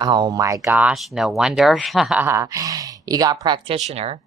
Oh my gosh, no wonder. You got practitioner.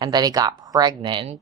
And then he got pregnant.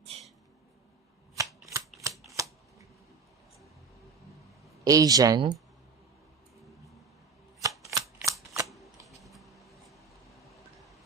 Asian.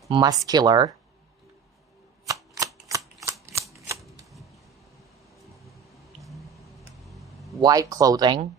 Muscular. White clothing.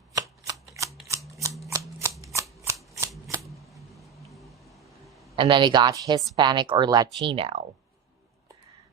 And then he got Hispanic or Latino.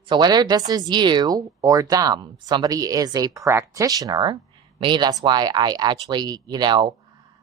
So whether this is you or them, somebody is a practitioner. Maybe that's why I actually,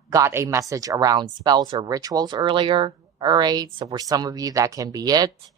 got a message around spells or rituals earlier. All right. So for some of you, that can be it.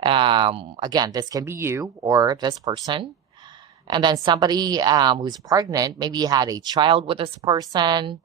Again, this can be you or this person. And then somebody who's pregnant, maybe you had a child with this person.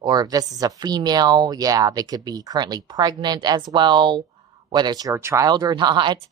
Or if this is a female, yeah, they could be currently pregnant as well, whether it's your child or not.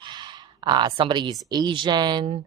Somebody's Asian.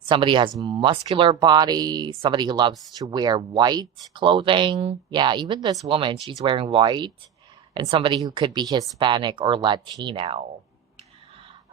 Somebody has muscular body. Somebody who loves to wear white clothing. Yeah, even this woman, she's wearing white. And somebody who could be Hispanic or Latino.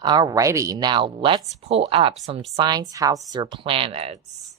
Alrighty, now let's pull up some signs, houses, or planets.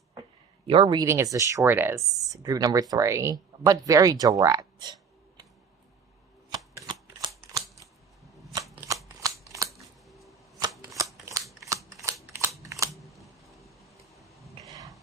Your reading is the shortest, group number 3, but very direct.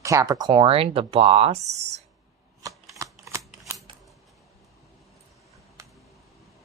Capricorn, the boss.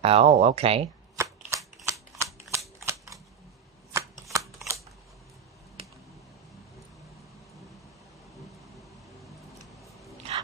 Oh, okay.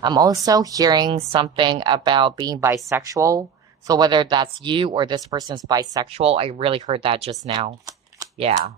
I'm also hearing something about being bisexual. So whether that's you or this person's bisexual, I really heard that just now. Yeah.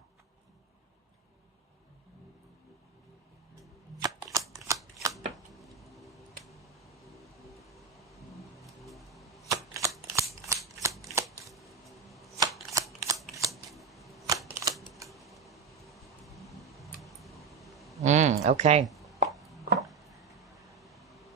Okay.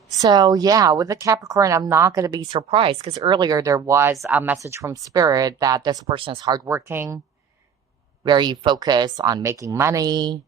So, yeah, with the Capricorn, I'm not going to be surprised because earlier there was a message from Spirit that this person is hardworking, very focused on making money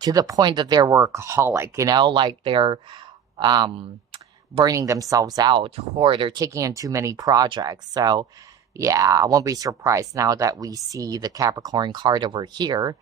to the point that they're workaholic, like they're um, burning themselves out or they're taking in too many projects. So, yeah, I won't be surprised now that we see the Capricorn card over here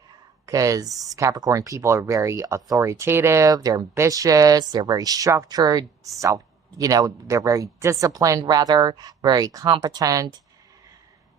because Capricorn people are very authoritative, they're ambitious, they're very structured, they're very disciplined, rather, very competent.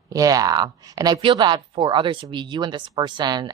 Yeah. And I feel that for others of you, you and this person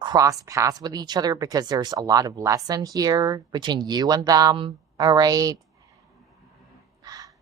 cross paths with each other because there's a lot of lesson here between you and them. All right.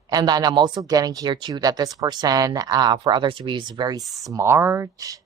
And then I'm also getting here too that this person, for others of you, is very smart,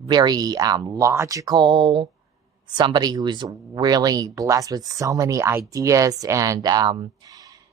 very logical, somebody who's really blessed with so many ideas and,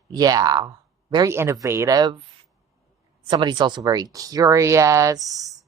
yeah, very innovative. Somebody's also very curious.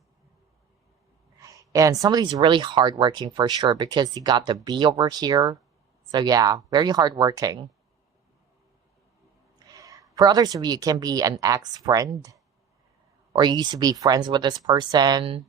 And somebody's really hardworking for sure because you got the B over here. So yeah, very hardworking. For others of you, it can be an ex-friend. Or you used to be friends with this person.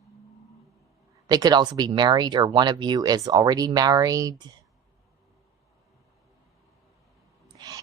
They could also be married or one of you is already married.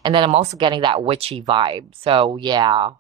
And then I'm also getting that witchy vibe. So yeah.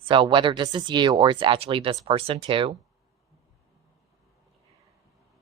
So whether this is you or it's actually this person too.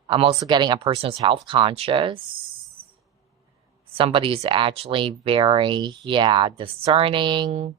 I'm also getting a person's health conscious. Somebody's actually very, discerning,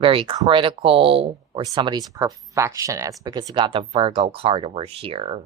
very critical, or somebody's perfectionist because you got the Virgo card over here.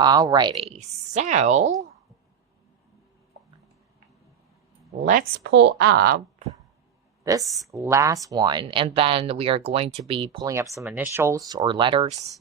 Alrighty, so let's pull up this last one, and then we are going to be pulling up some initials or letters.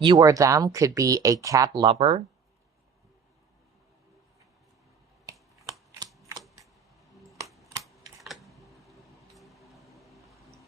You or them could be a cat lover.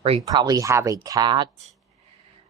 Or you probably have a cat.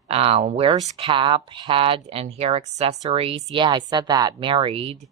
Wears cap, head, and hair accessories. Yeah, I said that. Married.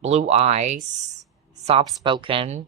Blue eyes. Soft-spoken.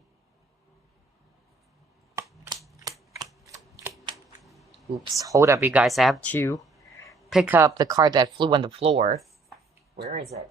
Oops, hold up, you guys. I have to pick up the card that flew on the floor. Where is it?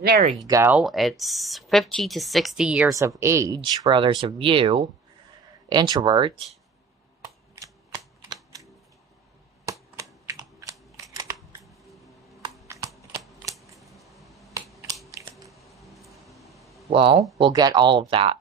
There you go. It's 50 to 60 years of age for others of you. Introvert. Well, we'll get all of that.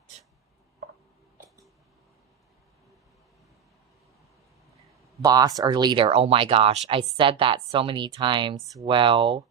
Boss or leader. Oh my gosh, I said that so many times. Well,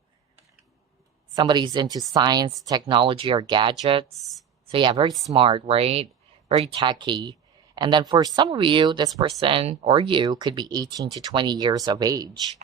somebody's into science, technology, or gadgets. So yeah, very smart, right? Very techy. And then for some of you, this person or you could be 18 to 20 years of age.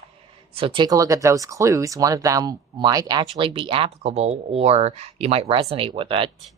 So take a look at those clues. One of them might actually be applicable or you might resonate with it.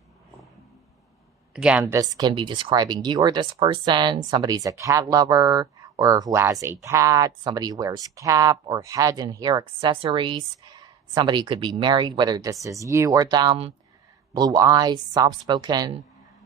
Again, this can be describing you or this person. Somebody's a cat lover or who has a cat. Somebody who wears cap or head and hair accessories. Somebody could be married, whether this is you or them. Blue eyes, soft-spoken,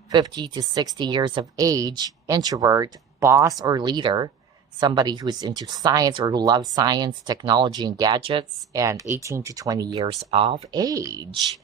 50 to 60 years of age, introvert, boss or leader. Somebody who's into science or who loves science, technology, and gadgets, and 18 to 20 years of age.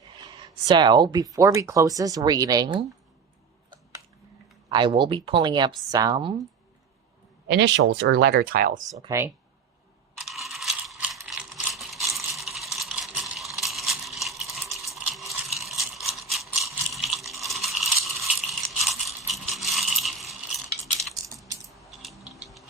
So, before we close this reading, I will be pulling up some initials or letter tiles, okay?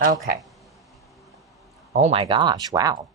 Okay. Oh my gosh, wow.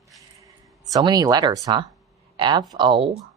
So many letters, huh? F-O.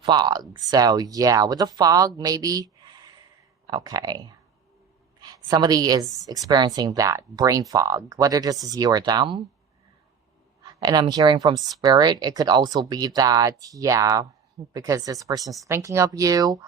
Fog. So, yeah, with the fog, maybe. Okay. Somebody is experiencing that brain fog, whether this is you or them. And I'm hearing from spirit, it could also be that, yeah, because this person's thinking of you.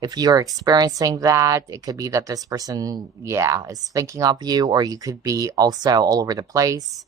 It If you're experiencing that, it could be that this person, yeah, is thinking of you, or you could be also all over the place,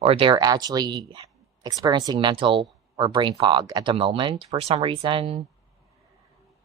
or they're actually experiencing mental or brain fog at the moment for some reason.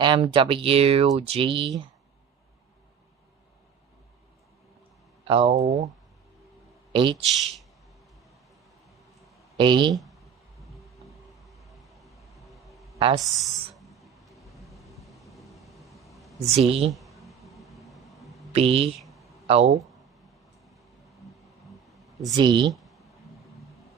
MWG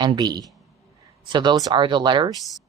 and B. So those are the letters.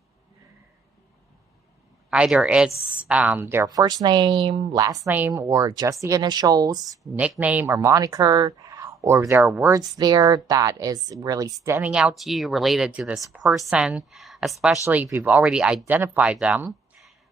Either it's their first name, last name, or just the initials, nickname or moniker, or there are words there that is really standing out to you related to this person, especially if you've already identified them,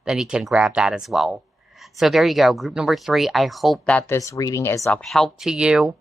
then you can grab that as well. So there you go, group number 3. I hope that this reading is of help to you.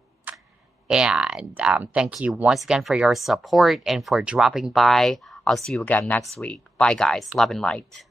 And thank you once again for your support and for dropping by. I'll see you again next week. Bye, guys. Love and light.